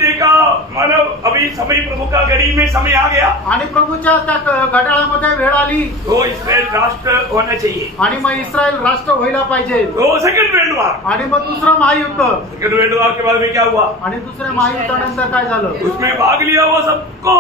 देखा मतलब अभी समय प्रभु का घड़ी में समय आ गया. आणि प्रभूच्या त्या घड्याळामध्ये वेळ आली. तो इसराइल राष्ट्र होना चाहिए. आणि मग इस्रायल राष्ट्र व्हायला पाहिजे. तो सेकंड वर्ल्ड वॉर. आणि मग दुसरं महायुद्ध. सेकंड वर्ल्ड वॉर के बाद में क्या हुआ? आणि दुसऱ्या महायुद्धानंतर काय झालं? उसमें भाग लिया वो सबको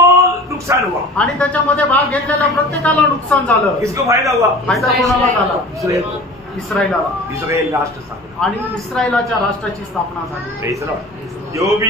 नुकसान हुआ. आणि त्याच्यामध्ये भाग घेतलेल्या प्रत्येकाला नुकसान झालं. किसको फायदा हुआ? फायदा कोणाला झाला? इसराइल को. इस्राएल राष्ट्र स्थापना आणि इस्रायलाच्या राष्ट्राची स्थापना झाली। Praise Lord. जो भी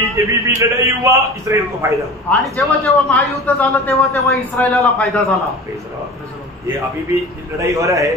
लड़ाई हुआ इस्राएल को फायदा हुआ आणि जेव्हा जेव्हा महायुद्ध झालं तेव्हा तेव्हा इस्रायलाला फायदा झाला। Praise Lord. ये अभी भी लड़ाई हो रहा है,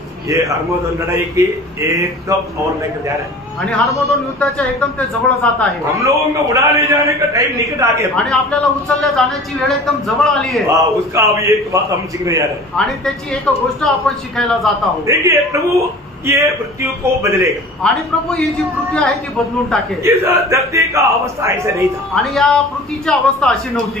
ये हरमोदन लड़ाई की एकदम और लेकर जा रहा है आणि हरमोदन युद्धाच्या एकदम ते जवळ जात आहे। हम लोगों को उड़ा ले जाने का टाइम निकट आ गया आणि आपल्याला उचलल्या जाण्याची वेळ एकदम जवळ आली आहे। उसका अभी एक बात हम सीखने जा रहे हैं आणि त्याची एक गोष्ट आपण शिकायला जात आहोत। देखिए प्रभु ये मृत्यु को बदलेगा आणि प्रभु ही जी पृथ्वी आहे ती बदलून टाकेल। इस धरती का अवस्था ऐसा नहीं था आणि या पृथ्वीची अवस्था अशी नव्हती।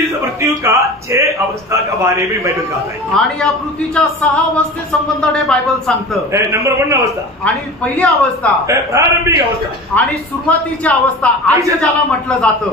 इस मृत्यु का 6 अवस्था का बारे में बाइबल कहता है आणि या पृथ्वीच्या 6 अवस्थे संबंधाने बायबल सांगतं। नंबर 1 अवस्था आणि पहिली अवस्था प्रारंभिक अवस्था आणि सुरुवातीची अवस्था आधी ज्याला म्हटलं जातं।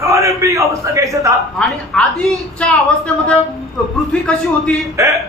प्रारंभिक अवस्था कैसे था आणि आधीच्या अवस्थेमध्ये पृथ्वी कशी होती?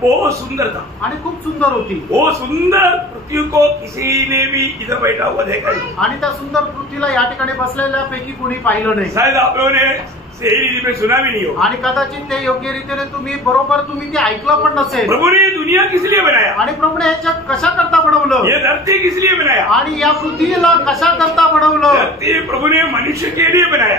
बहुत सुंदर था आणि खूप सुंदर होती। वो सुंदर पृथ्वी को किसी ने भी इधर बैठा हुआ देखा नहीं आणि त्या सुंदर पृथ्वीला या ठिकाणी बसलेल्यापैकी कोणी पाहिलं नाही। शायद आप लोगों ने सही रीति में सुना भी नहीं हो आणि कदाचित ते योग्य रीतीने तुम्ही ते ऐकलं पण नसेल। प्रभु ने दुनिया किस लिए बनाया आणि प्रभुने हे जग कशा करता बनवलं? ये धरती किस लिए बनाया? आणि या पृथ्वीला कशा करता बनवलं? धरती प्रभु ने मनुष्य के लिए बनाया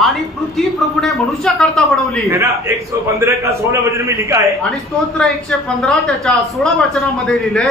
आणि पृथ्वी प्रभुने मनुष्या करता बनवली है ना। 115 का 16 वचन में लिखा है आणि स्तोत्र 115 त्याच्या 16 वचनामध्ये लिहिले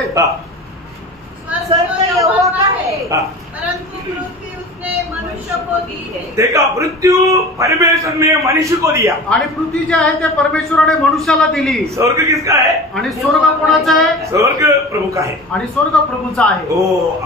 स्वर्ग यहोवा का है परंतु पृथ्वी उसने मनुष्य को दी है। देखा, मृत्यु परमेश्वर ने मनुष्य को दिया आणि पृथ्वी जे आहे ते परमेश्वराने मनुष्याला दिली। स्वर्ग किसका है? आणि स्वर्ग कोणाचा आहे? स्वर्ग प्रभु का है आणि स्वर्ग प्रभूचा आहे।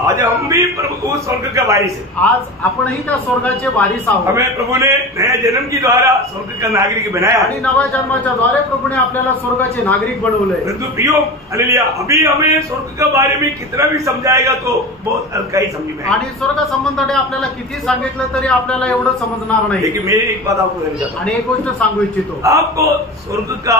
आज हम भी प्रभु स्वर्ग का वारिस है। आज आपणही त्या स्वर्गाचे वारिस आहोत। हमें प्रभु ने नया जन्म की द्वारा स्वर्ग का नागरिक बनाया आणि नव्या जन्माच्या द्वारे प्रभुने आपल्याला स्वर्गाचे नागरिक बनवले। परंतु प्रियो हालेलुया, अभी हमें स्वर्ग के बारे में कितना भी समझाएगा तो बहुत हल्का ही समझ में। आणि स्वर्ग संबंधाने आपल्याला किती सांगितलं तरी आपल्याला एवढं समजणार नाही। लेकिन मैं एक बात आपको कहना चाहता हूं, आणि एक गोष्ट सांगू इच्छितो, आपको स्वर्ग का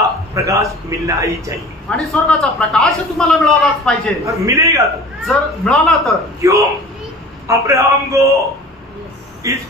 प्रकाश मिलना ही चाहिए आणि स्वर्गाचा प्रकाश तुम्हाला मिळालाच पाहिजे। और मिलेगा तो जर मिळाला तर क्यों अब्राहम को इस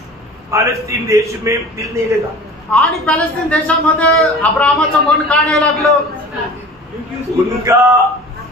पालस्तीन देश में दिल नहीं लगा? आणि पॅलेस्तीन देशामध्ये अब्राहमाचं मन का नाही लागलं? उनका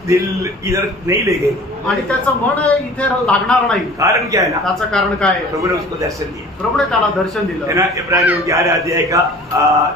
दिल इधर नहीं ले गए आणि त्याचं मन इथे लागणार नाही। कारण क्या है ना, त्याचं कारण काय आहे? प्रभु ने उसको दर्शन दिया प्रभुने त्याला दर्शन दिलं है ना। इब्रानियों 11 अध्याय का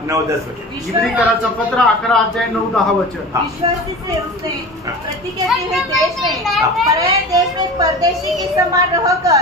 9-10 वचन, इब्रिकराचं पत्र 11 अध्याय 9-10 वचन। विश्वासी से उसने प्रतिज्ञा की हुई देश में पराये देश में परदेशी के समान रहकर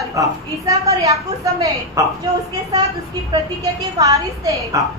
इसहाक और याकूब समेत जो उसके साथ उसकी प्रतिज्ञा के वारिस थे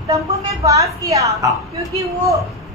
तंबू में वास किया,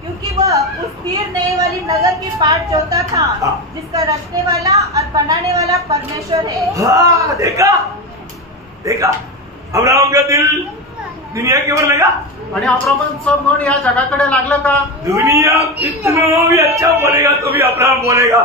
क्योंकि वह उस तीर नए वाली नगर की पाट जोता था जिसका रचने वाला और बनाने वाला परमेश्वर है। देखा अब्राहम का दिल दुनिया की ओर लगा आणि अब्राहमाचं मन या जगाकडे लागलं का? दुनिया कितना भी अच्छा बोलेगा तो भी अब्राहम बोलेगा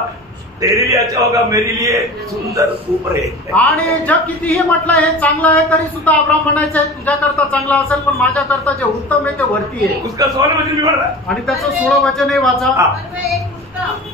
तेरे लिए अच्छा होगा, मेरे लिए सुंदर ऊपर है। आणि जग कितीही म्हटलं हे चांगलं आहे तरी सुद्धा अब्राहम म्हणायचं आहे तुझ्याकरता चांगला असेल पण माझ्याकरता जे उत्तम आहे ते वरती आहे। उसका 16 वचन भी पढ़ रहा है आणि त्याचं 16 वचनही वाचा।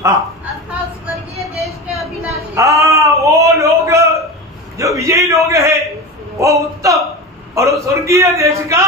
अर्थात स्वर्गीय देश के अभिलाषी वो लोग जो विजयी लोग है वो उत्तम और वो स्वर्गीय देश का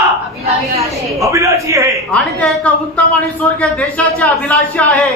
अभिलाषी है। आणि ते एका उत्तम आणि स्वर्गीय देशाचे अभिलाषी आहे।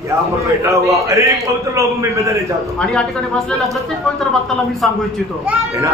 यहाँ पर बैठा हुआ हर एक पवित्र लोगों में बदलना चाहता हूँ आणि या ठिकाणी बसलेल्या प्रत्येक पवित्र भक्ताला मी सांगू इच्छितो है ना,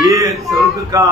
ये स्वर्ग का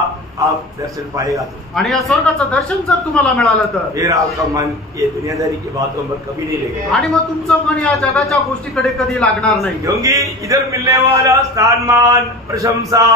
आप दर्शन पाएगा तो आणि या स्वर्गाचं दर्शन जर तुम्हाला मिळालं तर फिर आपका मन ये दुनियादारी की बातों पर कभी नहीं लगेगा। आणि मग तुमचं मन या जगाच्या गोष्टीकडे कधी लागणार नाही। क्योंकि इधर मिलने वाला स्थान मान प्रशंसा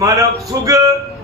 मानव सुख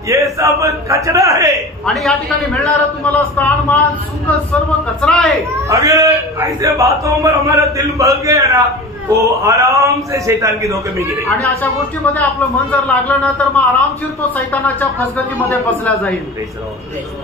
ये सब कचरा है। आणि या ठिकाणी मिळणारा तुम्हाला स्थान मान सुख सर्व कचरा आहे। अगर ऐसे बातों पर हमारा दिल बह गया ना तो आराम से शैतान के धोखे में गिरे। आणि अशा गोष्टीमध्ये आपलं मन जर लागलं ना तर मग आरामशीर तो सैतानाच्या फसगतीमध्ये फसला जाईल।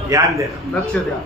ध्यान देना, लक्ष द्या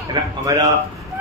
है ना। हमारा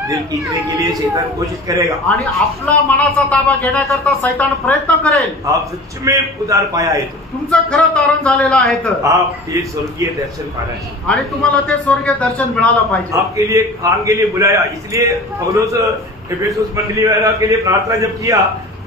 दिल जीतने के लिए शैतान कोशिश करेगा आणि आपला मनाचा ताबा घेण्याकरता सैतान प्रयत्न करेल। आप सच में उतार पाया है तो तुमचं खरं तारण झालेलं आहे तर आप ये स्वर्गीय दर्शन पाना है आणि तुम्हाला ते स्वर्गीय दर्शन मिळालं पाहिजे। आपके लिए खान के लिए बुलाया, इसलिए पौलुस एफेसुस मंडली वाला के लिए प्रार्थना जब किया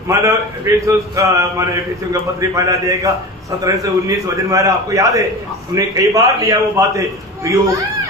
मतलब एफेसुस का पत्री पहला अध्याय का 17 से 19 वचन वाला आपको याद है, हमने कई बार लिया वो बातें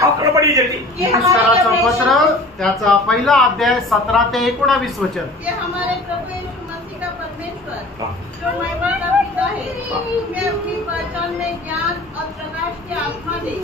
आकड़ पड़ी जल्दी। इफिसराचं पत्र त्याचा पहिला अध्याय 17 ते 19 वचन। ये हमारे प्रभु यीशु मसीह परमेश्वर जो महिमा का पिता है, तुम्हें अपनी पहचान में ज्ञान और प्रकाश की आत्मा दे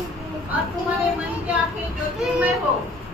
और तुम्हारे मन की आंखें ज्योतिर्मय हो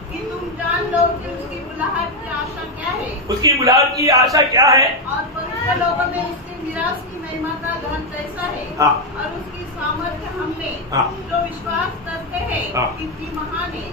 कि तुम जान लो कि उसकी बुलाहट की आशा क्या है, उसकी बुलाहट की आशा क्या है, और पवित्र लोगों में उसके निराश की महिमा का धन कैसा है, और उसकी सामर्थ्य हमने जो विश्वास करते हैं कितनी महान है।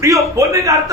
प्रियो, बोलने का अर्थ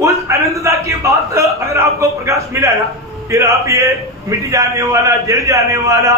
उस अनंतता की बात अगर आपको प्रकाश मिला ना, फिर आप ये मिट जाने वाला, जल जाने वाला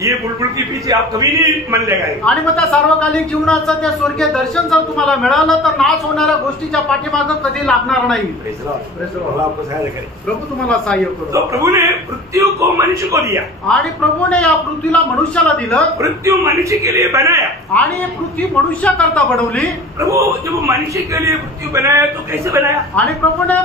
ये बुलबुल के पीछे आप कभी नहीं मन लगाएंगे। आणि मग त्या सार्वकालिक जीवनाचं ते स्वर्गीय दर्शन जर तुम्हाला मिळालं तर नाश होणाऱ्या गोष्टीच्या पाठीमागं कधी लागणार नाही। आपको सहायता करे, प्रभू तुम्हाला सहाय्य करो। तो प्रभु ने मृत्यु को मनुष्य को दिया आणि प्रभूने या पृथ्वीला मनुष्याला दिलं, मृत्यु मनुष्य के लिए बनाया आणि पृथ्वी मनुष्याकरता बनवली। प्रभु जब मनुष्य के लिए मृत्यु बनाया तो कैसे बनाया, आणि प्रभूने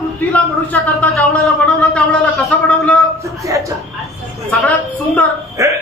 पृथ्वीला मनुष्याकरता ज्यावेळेला बनवलं त्यावेळेला कसं बनवलं, सबसे अच्छा, सगळ्यात सुंदर,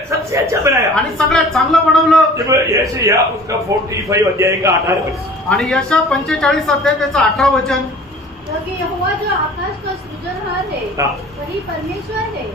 सबसे अच्छा बनाया आणि सगळ्यात चांगलं बनवलं। जब यशाया उसका 45 अध्याय का 18 वचन, आणि यशा 45 अध्याय त्याचं 18 वचन, क्योंकि यहोवा जो आकाश का सृजनहार है वही परमेश्वर है,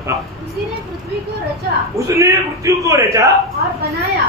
उसी ने पृथ्वी को रचा, उसने मृत्यु को रचा और बनाया,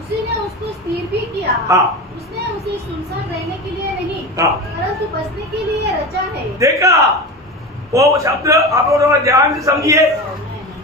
उसी ने उसको स्थिर भी किया, उसने उसे सुनसान रहने के लिए नहीं परंतु बसने के लिए रचा है। देखा वो शब्द आप लोग ध्यान से समझिए,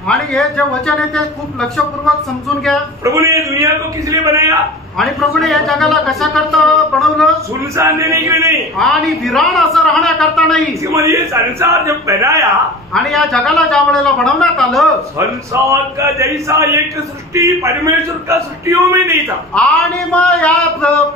आणि हे जे वचन आहे ते खूप लक्षपूर्वक समजून घ्या। प्रभु ने दुनिया को किस लिए बनाया, आणि प्रभूने या जगाला कशा करता बनवलं, सुनसान देने के लिए नहीं, आणि विरान असं राहण्याकरता नाही। ये संसार जब बनाया आणि या जगाला ज्या वेळेला बनवण्यात आलं, संसार का जैसा एक सृष्टि परमेश्वर का सृष्टियों में नहीं था, आणि मग या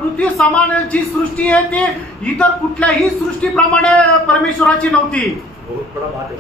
पृथ्वी समान जी सृष्टी आहे ती इतर कुठल्याही सृष्टीप्रमाणे परमेश्वराची नव्हती। बहुत बड़ा बात है,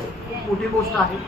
मोठी गोष्ट आहे।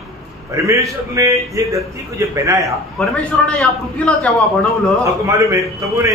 परमेश्वर ने ये धरती को जब बनाया, परमेश्वराने या पृथ्वीला जेव्हा बनवलं, आपको मालूम है प्रभु ने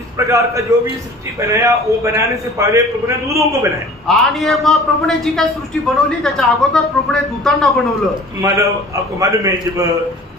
इस प्रकार का जो भी सृष्टि बनाया वो बनाने से पहले प्रभु ने दूधों को बनाया, आणि मग प्रभूने जी काही सृष्टी बनवली त्याच्या अगोदर प्रभूने दूतांना बनवलं। मतलब आपको मालूम है जब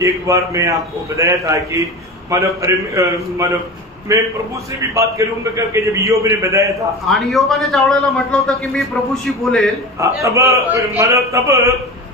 एक बार मैं आपको बताया था कि मतलब मैं प्रभु से भी बात करूंगा करके जब ईयोब ने बताया था, आणि योबाने ज्या वेळेला म्हटलं होतं की मी प्रभूशी बोलेल, तब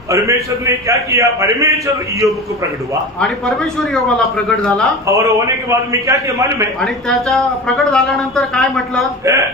परमेश्वर ने क्या किया, परमेश्वर ईयोब को प्रकट हुआ, आणि परमेश्वर योबाला प्रगट झाला, और होने के बाद में क्या किया मालूम है, आणि त्याच्या प्रगट झाल्यानंतर काय म्हटलं,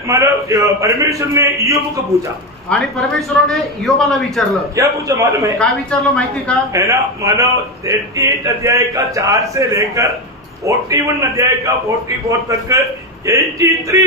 मतलब परमेश्वर ने ईयोब को पूछा, आणि परमेश्वराने योबाला विचारलं, क्या पूछा मालूम है, काय विचारलं माहिती का, है ना, मानव 38 अध्याय का 4 से लेकर 41 अध्याय का 44 तक 83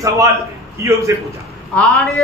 सवाल ईयोब से पूछा, आणि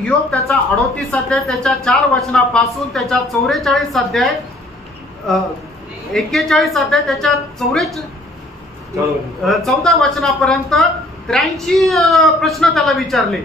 योग त्याचा 38 अध्याय त्याच्या 4 वचनापासून त्याच्या 44 अध्याय 41 अध्याय त्याच्या 14 वचनापर्यंत 83 प्रश्न त्याला विचारले,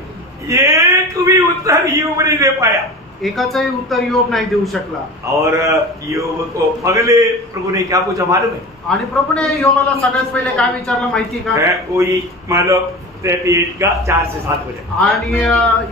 एक भी उत्तर ईयोब नहीं दे पाया, एकाचंही उत्तर योग नाही देऊ शकला। और ईयोब को पहले प्रभु ने क्या पूछा मालूम है, आणि प्रभूने योबाला सगळ्यात पहिले काय विचारलं माहिती का, कोई मतलब 38 का 4 से 7 वचन, आणि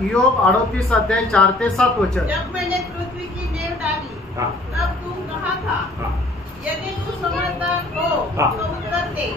योग 38 अध्याय 4 ते 7 वचन, जब मैंने पृथ्वी की नेव डाली तब तू कहा था, यदि तू समझदार हो तो उत्तर दे,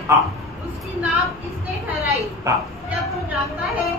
उसकी नाप किसने ठहराई, क्या तू जानता है,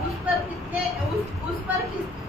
उस पर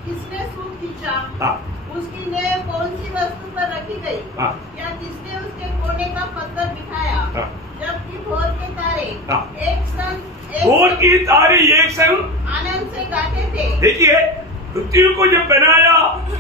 किसने सूत खींचा, उसकी नेव कौन सी वस्तु पर रखी गई, या किसने उसके कोने का पत्थर बिठाया, जबकि भोर के तारे एक संग आनंद से गाते थे। देखिए पृथ्वी को जब बनाया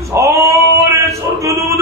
सारे स्वर्गदूत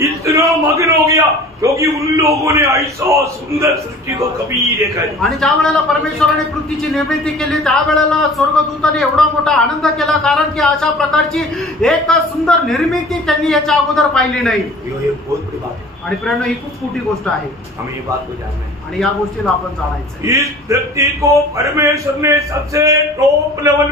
इतना मग्न हो गया क्योंकि उन लोगों ने ऐसा सुंदर सृष्टि को कभी देखा नहीं। आणि ज्या वेळेला परमेश्वराने पृथ्वीची निर्मिती केली त्यावेळेला स्वर्गदूतांनी एवढा मोठा आनंद केला, कारण की अशा प्रकारची एक सुंदर निर्मिती त्यांनी याच्या अगोदर पाहिली नाही। ये बहुत बड़ी बात है, आणि प्रेरणा ही खूप मोठी गोष्ट आहे, हमें ये बात को जानना है आणि या गोष्टीला आपण जाणायचं। इस धरती को परमेश्वर ने सबसे टॉप लेवल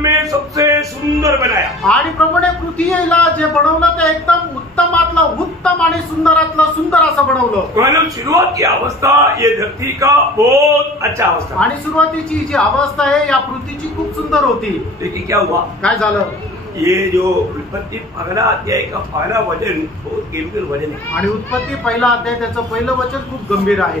में सबसे सुंदर बनाया, आणि प्रभूने पृथ्वीला जे बनवलं ते एकदम उत्तमातलं उत्तम आणि सुंदरातलं सुंदर असं बनवलं। मतलब शुरुआत की अवस्था ये धरती का बहुत अच्छा अवस्था, आणि सुरुवातीची जी अवस्था आहे या पृथ्वीची खूप सुंदर होती। लेकिन क्या हुआ, काय झालं, ये जो उत्पत्ति पहला अध्याय का पहला वचन बहुत गंभीर वचन है, आणि उत्पत्ती पहिला अध्याय त्याचं पहिलं वचन खूप गंभीर आहे।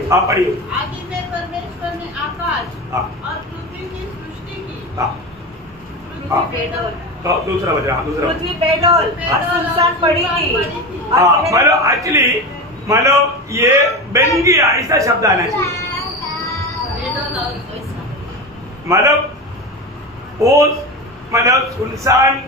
पढ़िए, आदि में परमेश्वर ने आकाश और पृथ्वी की सृष्टि की, दूसरा वचन, दूसरा पृथ्वी बेडौल सुनसान पड़ी थी। मतलब एक्चुअली मतलब ये बन गया ऐसा शब्द आना चाहिए। मतलब वो मतलब सुनसान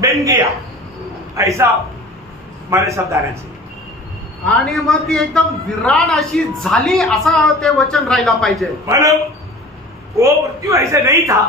बन गया ऐसा मला शब्द आना चाहिए। आणि मग ती एकदम विरान अशी झाली असं ते वचन राहिला पाहिजे। मतलब वो पृथ्वी ऐसा नहीं था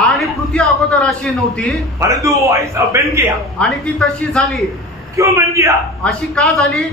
आणि पृथ्वी अगोदर अशी नव्हती, परंतु वो ऐसा बन गया। आणि ती तशी झाली। क्यों बन गया? अशी का झाली?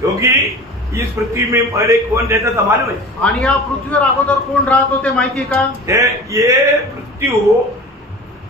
क्योंकि इस पृथ्वी में पहले कौन रहता था मालूम है? आणि या पृथ्वीवर अगोदर कोण राहत होते माहिती का? ये पृथ्वी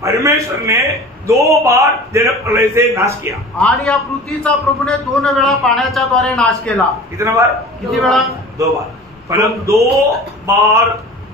परमेश्वर ने 2 बार जल प्रलय से नाश किया। आणि या पृथ्वीचा प्रभूने 2 वेळा पाण्याच्या द्वारे नाश केला। कितना बार? किती वेळा? 2 बार। मतलब 2 बार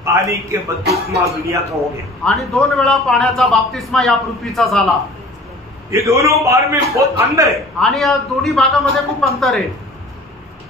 पानी के बपतिस्मा दुनिया का हो गया। आणि 2 वेळा पाण्याचा बाप्तिस्मा या पृथ्वीचा झाला। ये दोनों बार में बहुत अंतर है। आणि या दोन्ही भागामध्ये खूप अंतर आहे।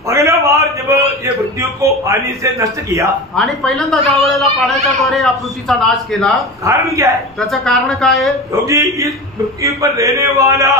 पहला बार जब ये पृथ्वी को पानी से नष्ट किया, आणि पहिल्यांदा ज्या वेळेला पाण्याच्या द्वारे या पृथ्वीचा नाश केला, कारण क्या है? त्याचं कारण काय आहे? क्योंकि इस पृथ्वी पर रहने वाला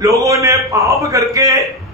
लोगों ने पाप करके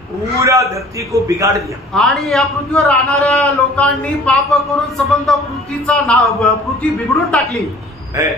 पूरा धरती को बिगाड़ दिया। आणि या पृथ्वीवर राहणाऱ्या लोकांनी पाप करून संबंध पृथ्वी बिघडून टाकली है,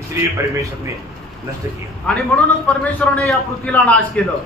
इसलिए परमेश्वर ने नष्ट किया। आणि म्हणूनच परमेश्वराने या पृथ्वीला नाश केलं।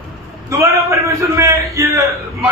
दोबारा परमेश्वर ने ये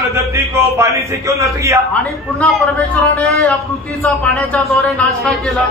धरती को पानी से क्यों नष्ट किया? आणि पुन्हा परमेश्वराने या पृथ्वीचा पाण्याच्या द्वारे नाश काय केला?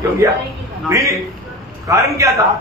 क्यों किया? नहीं, कारण क्या था?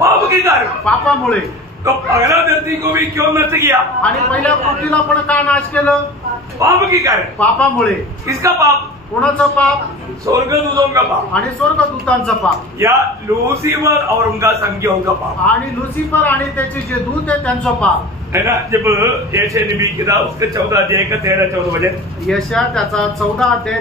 पाप के कारण, पापामुळे। तो पहला धरती को भी क्यों नष्ट किया? आणि पहिल्या पृथ्वीला पण का नाश केलं? पाप के कारण। पापामुळे। किसका पाप? कोणाचं पाप? स्वर्गदूतों का पाप आणि स्वर्गदूतांचं पाप, या लूसीफर और उनका संज्ञों का पाप। आणि लुसिफर आणि त्याचे जे दूत आहे त्यांचं पाप है ना। जब यशायाह नबी किताब उसके 14 अध्याय का 13-14 वचन, यशा त्याचा 14 अध्याय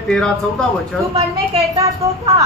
13-14 तू वचन। मन में कहता तो था,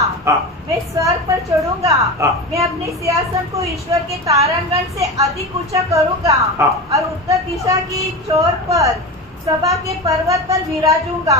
मैं स्वर्ग पर चढ़ूंगा, मैं अपने सिंहासन को ईश्वर के तारांगण से अधिक ऊंचा करूंगा और उत्तर दिशा की छोर पर सभा के पर्वत पर विराजूंगा,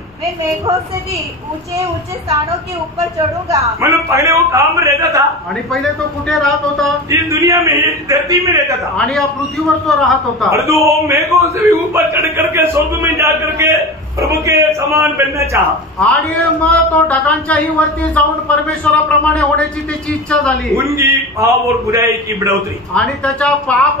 मैं मेघों से भी ऊंचे ऊंचे स्थानों के ऊपर चढ़ूंगा। मतलब पहले वो काम में रहता था, आणि पहिले तो कुठे राहत होता? इस दुनिया में, इस धरती में रहता था, आणि या पृथ्वीवर तो राहत होता। और तो वो मेघों से भी ऊपर चढ़ करके स्वर्ग में जा करके प्रभु के समान बनना चाहा। आणि मग तो ढगांच्याही वरती जाऊन परमेश्वराप्रमाणे होण्याची त्याची इच्छा झाली। उनकी पाप और बुराई की बढ़ोतरी, आणि त्याच्या पाप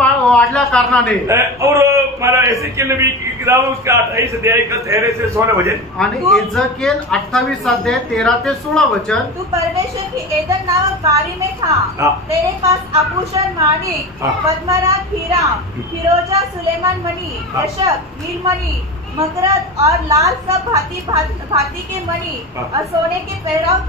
वाढल्या कारणाने। और हमारा एसेकियेल नबी की किताब उसका 28 अध्याय का 13 से 16 वचन, आणि एजेकिएल 28 अध्याय 13 ते 16 वचन। तू परमेश्वर की एदन नामक बारी में था, तेरे पास आभूषण, माणिक, पद्मराग, हीरा, फिरोजा, सुलेमान मणि, यशक, नीलमणि, मगरद और लाल सब भांति के मणि और सोने के पहराव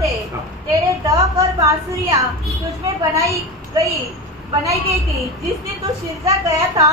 थे। तेरे डग और बांसुरियां तुझमें बनाई गई थी। जिस दिन तू सिरजा गया था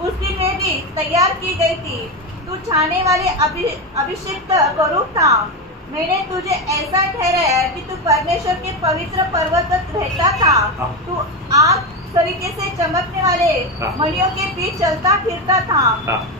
उस दिन वे भी तैयार की गई थी। तू छाने वाले अभिषिक्त करूब था। मैंने तुझे ऐसा ठहराया कि तू परमेश्वर के पवित्र पर्वत पर रहता था। तू आग तरीके से चमकने वाले मणियों के बीच चलता फिरता था।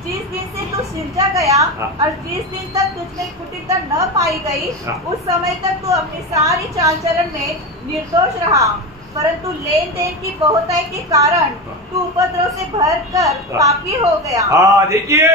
जिस दिन से तू सिरजा गया और जिस दिन तक तुझमें कुटिलता न पाई गई, उस समय तक तू अपनी सारी चाल चलन में निर्दोष रहा। परंतु लेन देन की बहुताई के कारण तू उपद्रव से भरकर पापी हो गया। हाँ, देखिए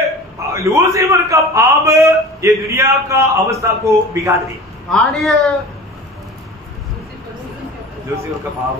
लूसीफर का पाप ये दुनिया का अवस्था को बिगाड़ दिया। आणि लूसीफर का पाप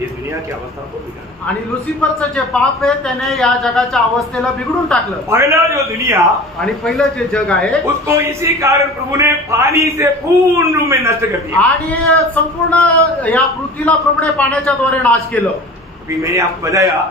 ये दुनिया की अवस्था को बिगाड़, आणि लुसिफरचं जे पाप आहे त्याने या जगाच्या अवस्थेला बिघडून टाकलं। पहला जो दुनिया आणि पहिलं जे जग आहे उसको इसी कारण प्रभु ने पानी से पूर्ण रूप में नष्ट कर दिया। आणि संपूर्ण या पृथ्वीला प्रभूने पाण्याच्या द्वारे नाश केलं। अभी मैंने आपको बताया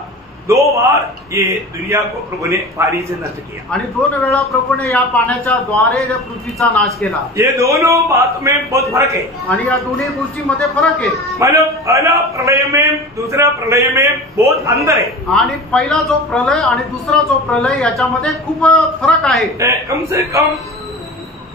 2 बार ये दुनिया को प्रभु ने पानी से नष्ट किया, आणि 2 वेळा प्रभूने या पाण्याच्या द्वारे पृथ्वीचा नाश केला। ये दोनों बात में बहुत फर्क है। आणि या दोन्ही गोष्टींमध्ये फरक आहे। मतलब पहला प्रलय में दूसरा प्रलय में बहुत अंतर है। आणि पहिला जो प्रलय आणि दुसरा जो प्रलय याच्यामध्ये खूप फरक आहे। कम से कम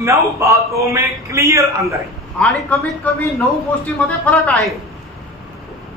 9 बातों में क्लियर अंतर है। आणि कमीत कमी 9 गोष्टींमध्ये फरक आहे।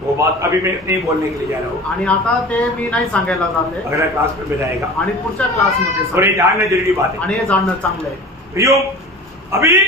वो बात अभी मैं नहीं बोलने के लिए जा रहा हूँ, आणि आता ते मी नाही सांगायला जाते, अगला क्लास में बताएगा। आणि पुढच्या क्लासमध्ये और ये जानना जरूरी बात है। आणि हे जाणणं चांगलं आहे। प्रियो, अभी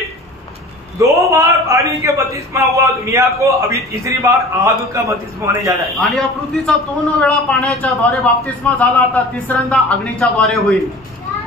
2 बार पानी के बपतिस्मा हुआ दुनिया को, अभी तीसरी बार आग का बपतिस्मा होने जा रहा है। आणि या पृथ्वीचा 2 वेळा पाण्याच्या द्वारे बाप्तिस्मा झाला, आता तिसऱ्यांदा अग्नीच्या द्वारे होईल।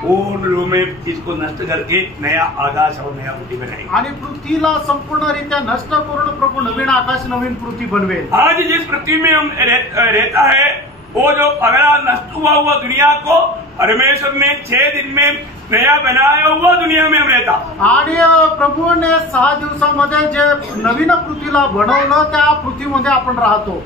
पूर्ण रूप में इसको नष्ट करके नया आकाश और नया पृथ्वी बनाएंगे। आणि पृथ्वीला संपूर्णरित्या नष्ट करून प्रभु नवीन आकाश नवीन पृथ्वी बनवेल। आज जिस पृथ्वी में हम रहता है, वो जो पगड़ा नष्ट हुआ दुनिया को परमेश्वर ने 6 दिन में नया बनाया हुआ दुनिया में हम रहता। आणि प्रभूने 6 दिवसामध्ये जे नवीन पृथ्वीला बनवलं त्या पृथ्वीमध्ये आपण राहतो।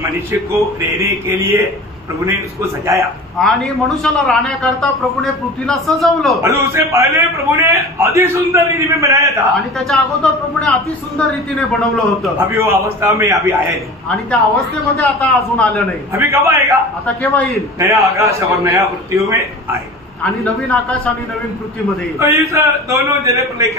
मनुष्य को रहने के लिए प्रभु ने उसको सजाया आणि मनुष्याला राहण्याकरता प्रभूने पृथ्वीला सजवलं। और उससे पहले प्रभु ने अति सुंदर रीति में बनाया था आणि त्याच्या अगोदर प्रभूने अति सुंदर रीतीने बनवलं होतं। अभी वो अवस्था में अभी आया नहीं आणि त्या अवस्थेमध्ये आता अजून आलं नाही। अभी कब आएगा? आता केव्हा येईल? नया आकाश और नया पृथ्वी में आएगा आणि नवीन आकाश आणि नवीन पृथ्वीमध्ये येईल। तो इस दोनों जल प्रलय के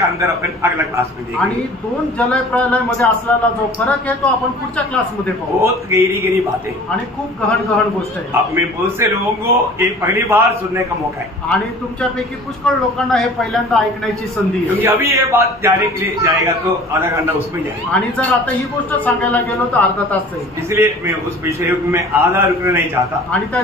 अंदर अपन अगला क्लास में देखेंगे। आणि 2 जल प्रलय मध्ये असलेला जो फरक आहे तो आपण पुढच्या क्लासमध्ये पाहू। बहुत गहरी बातें आणि खूप गहन गोष्ट आहे। अब में बहुत से लोगों को ये पहली बार सुनने का मौका है आणि तुमच्यापैकी पुष्कळ लोकांना हे पहिल्यांदा ऐकण्याची संधी आहे। क्योंकि अभी ये बात जाने के लिए जाएगा तो आधा घंटा उसमें जाएगा आणि जर आता ही गोष्ट सांगायला गेलो तर अर्धा तास जाईल। इसलिए मैं उस विषय में आधा रुकना नहीं चाहता आणि त्या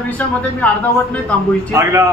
विषयामध्ये मी अर्धवट नाही थांबू इच्छित। अगला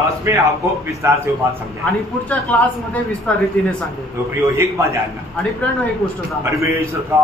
क्लास में आपको विस्तार से वो बात समझा आणि पुढच्या क्लासमध्ये विस्तार रीतीने सांगेल। तो प्रियो एक बात जानना, आणि प्रेरणा एक गोष्ट सांगा, परमेश्वर का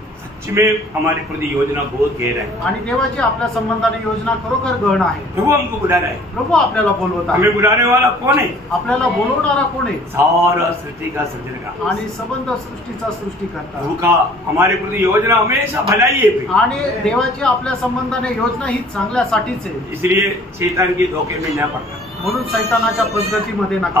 सच में हमारे प्रति योजना बहुत गहरा है। आणि देवाची आपल्या संबंधाने योजना खरोखर गहन आहे। प्रभु हमको बुला रहा है। प्रभु आपल्याला बोलवत आहे। हमें बुलाने वाला कौन है? आपल्याला बोलवणारा कोण आहे? सारा सृष्टि का सृजनकार आणि संबंध सृष्टीचा सृष्टीकर्ता। प्रभु का हमारे प्रति योजना हमेशा भलाई है। आणि देवाची आपल्या संबंधाने योजना ही चांगल्यासाठीच आहे। इसलिए शैतान की धोखे में न पड़ना, म्हणून शैतानाच्या पद्धतीमध्ये नका,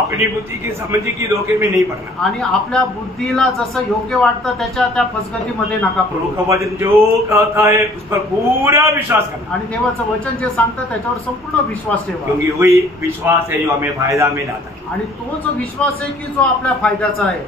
अपनी बुद्धि की समझ की धोखे में नहीं पड़ना। आणि आपल्या बुद्धीला जसं योग्य वाटतं त्याच्या त्या फसगतीमध्ये नका पडू। प्रभु का वचन जो कहता है उस पर पूरा विश्वास करना, आणि देवाचं वचन जे सांगतं त्याच्यावर संपूर्ण विश्वास ठेवा। क्योंकि वही विश्वास है जो हमें फायदा में लाता है। आणि तोच विश्वास आहे की जो आपल्या फायद्याचा आहे।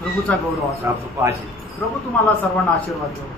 प्रभूचा गौरव असा। सबको आशीष। प्रभू तुम्हाला सर्वांना आशीर्वाद देवो।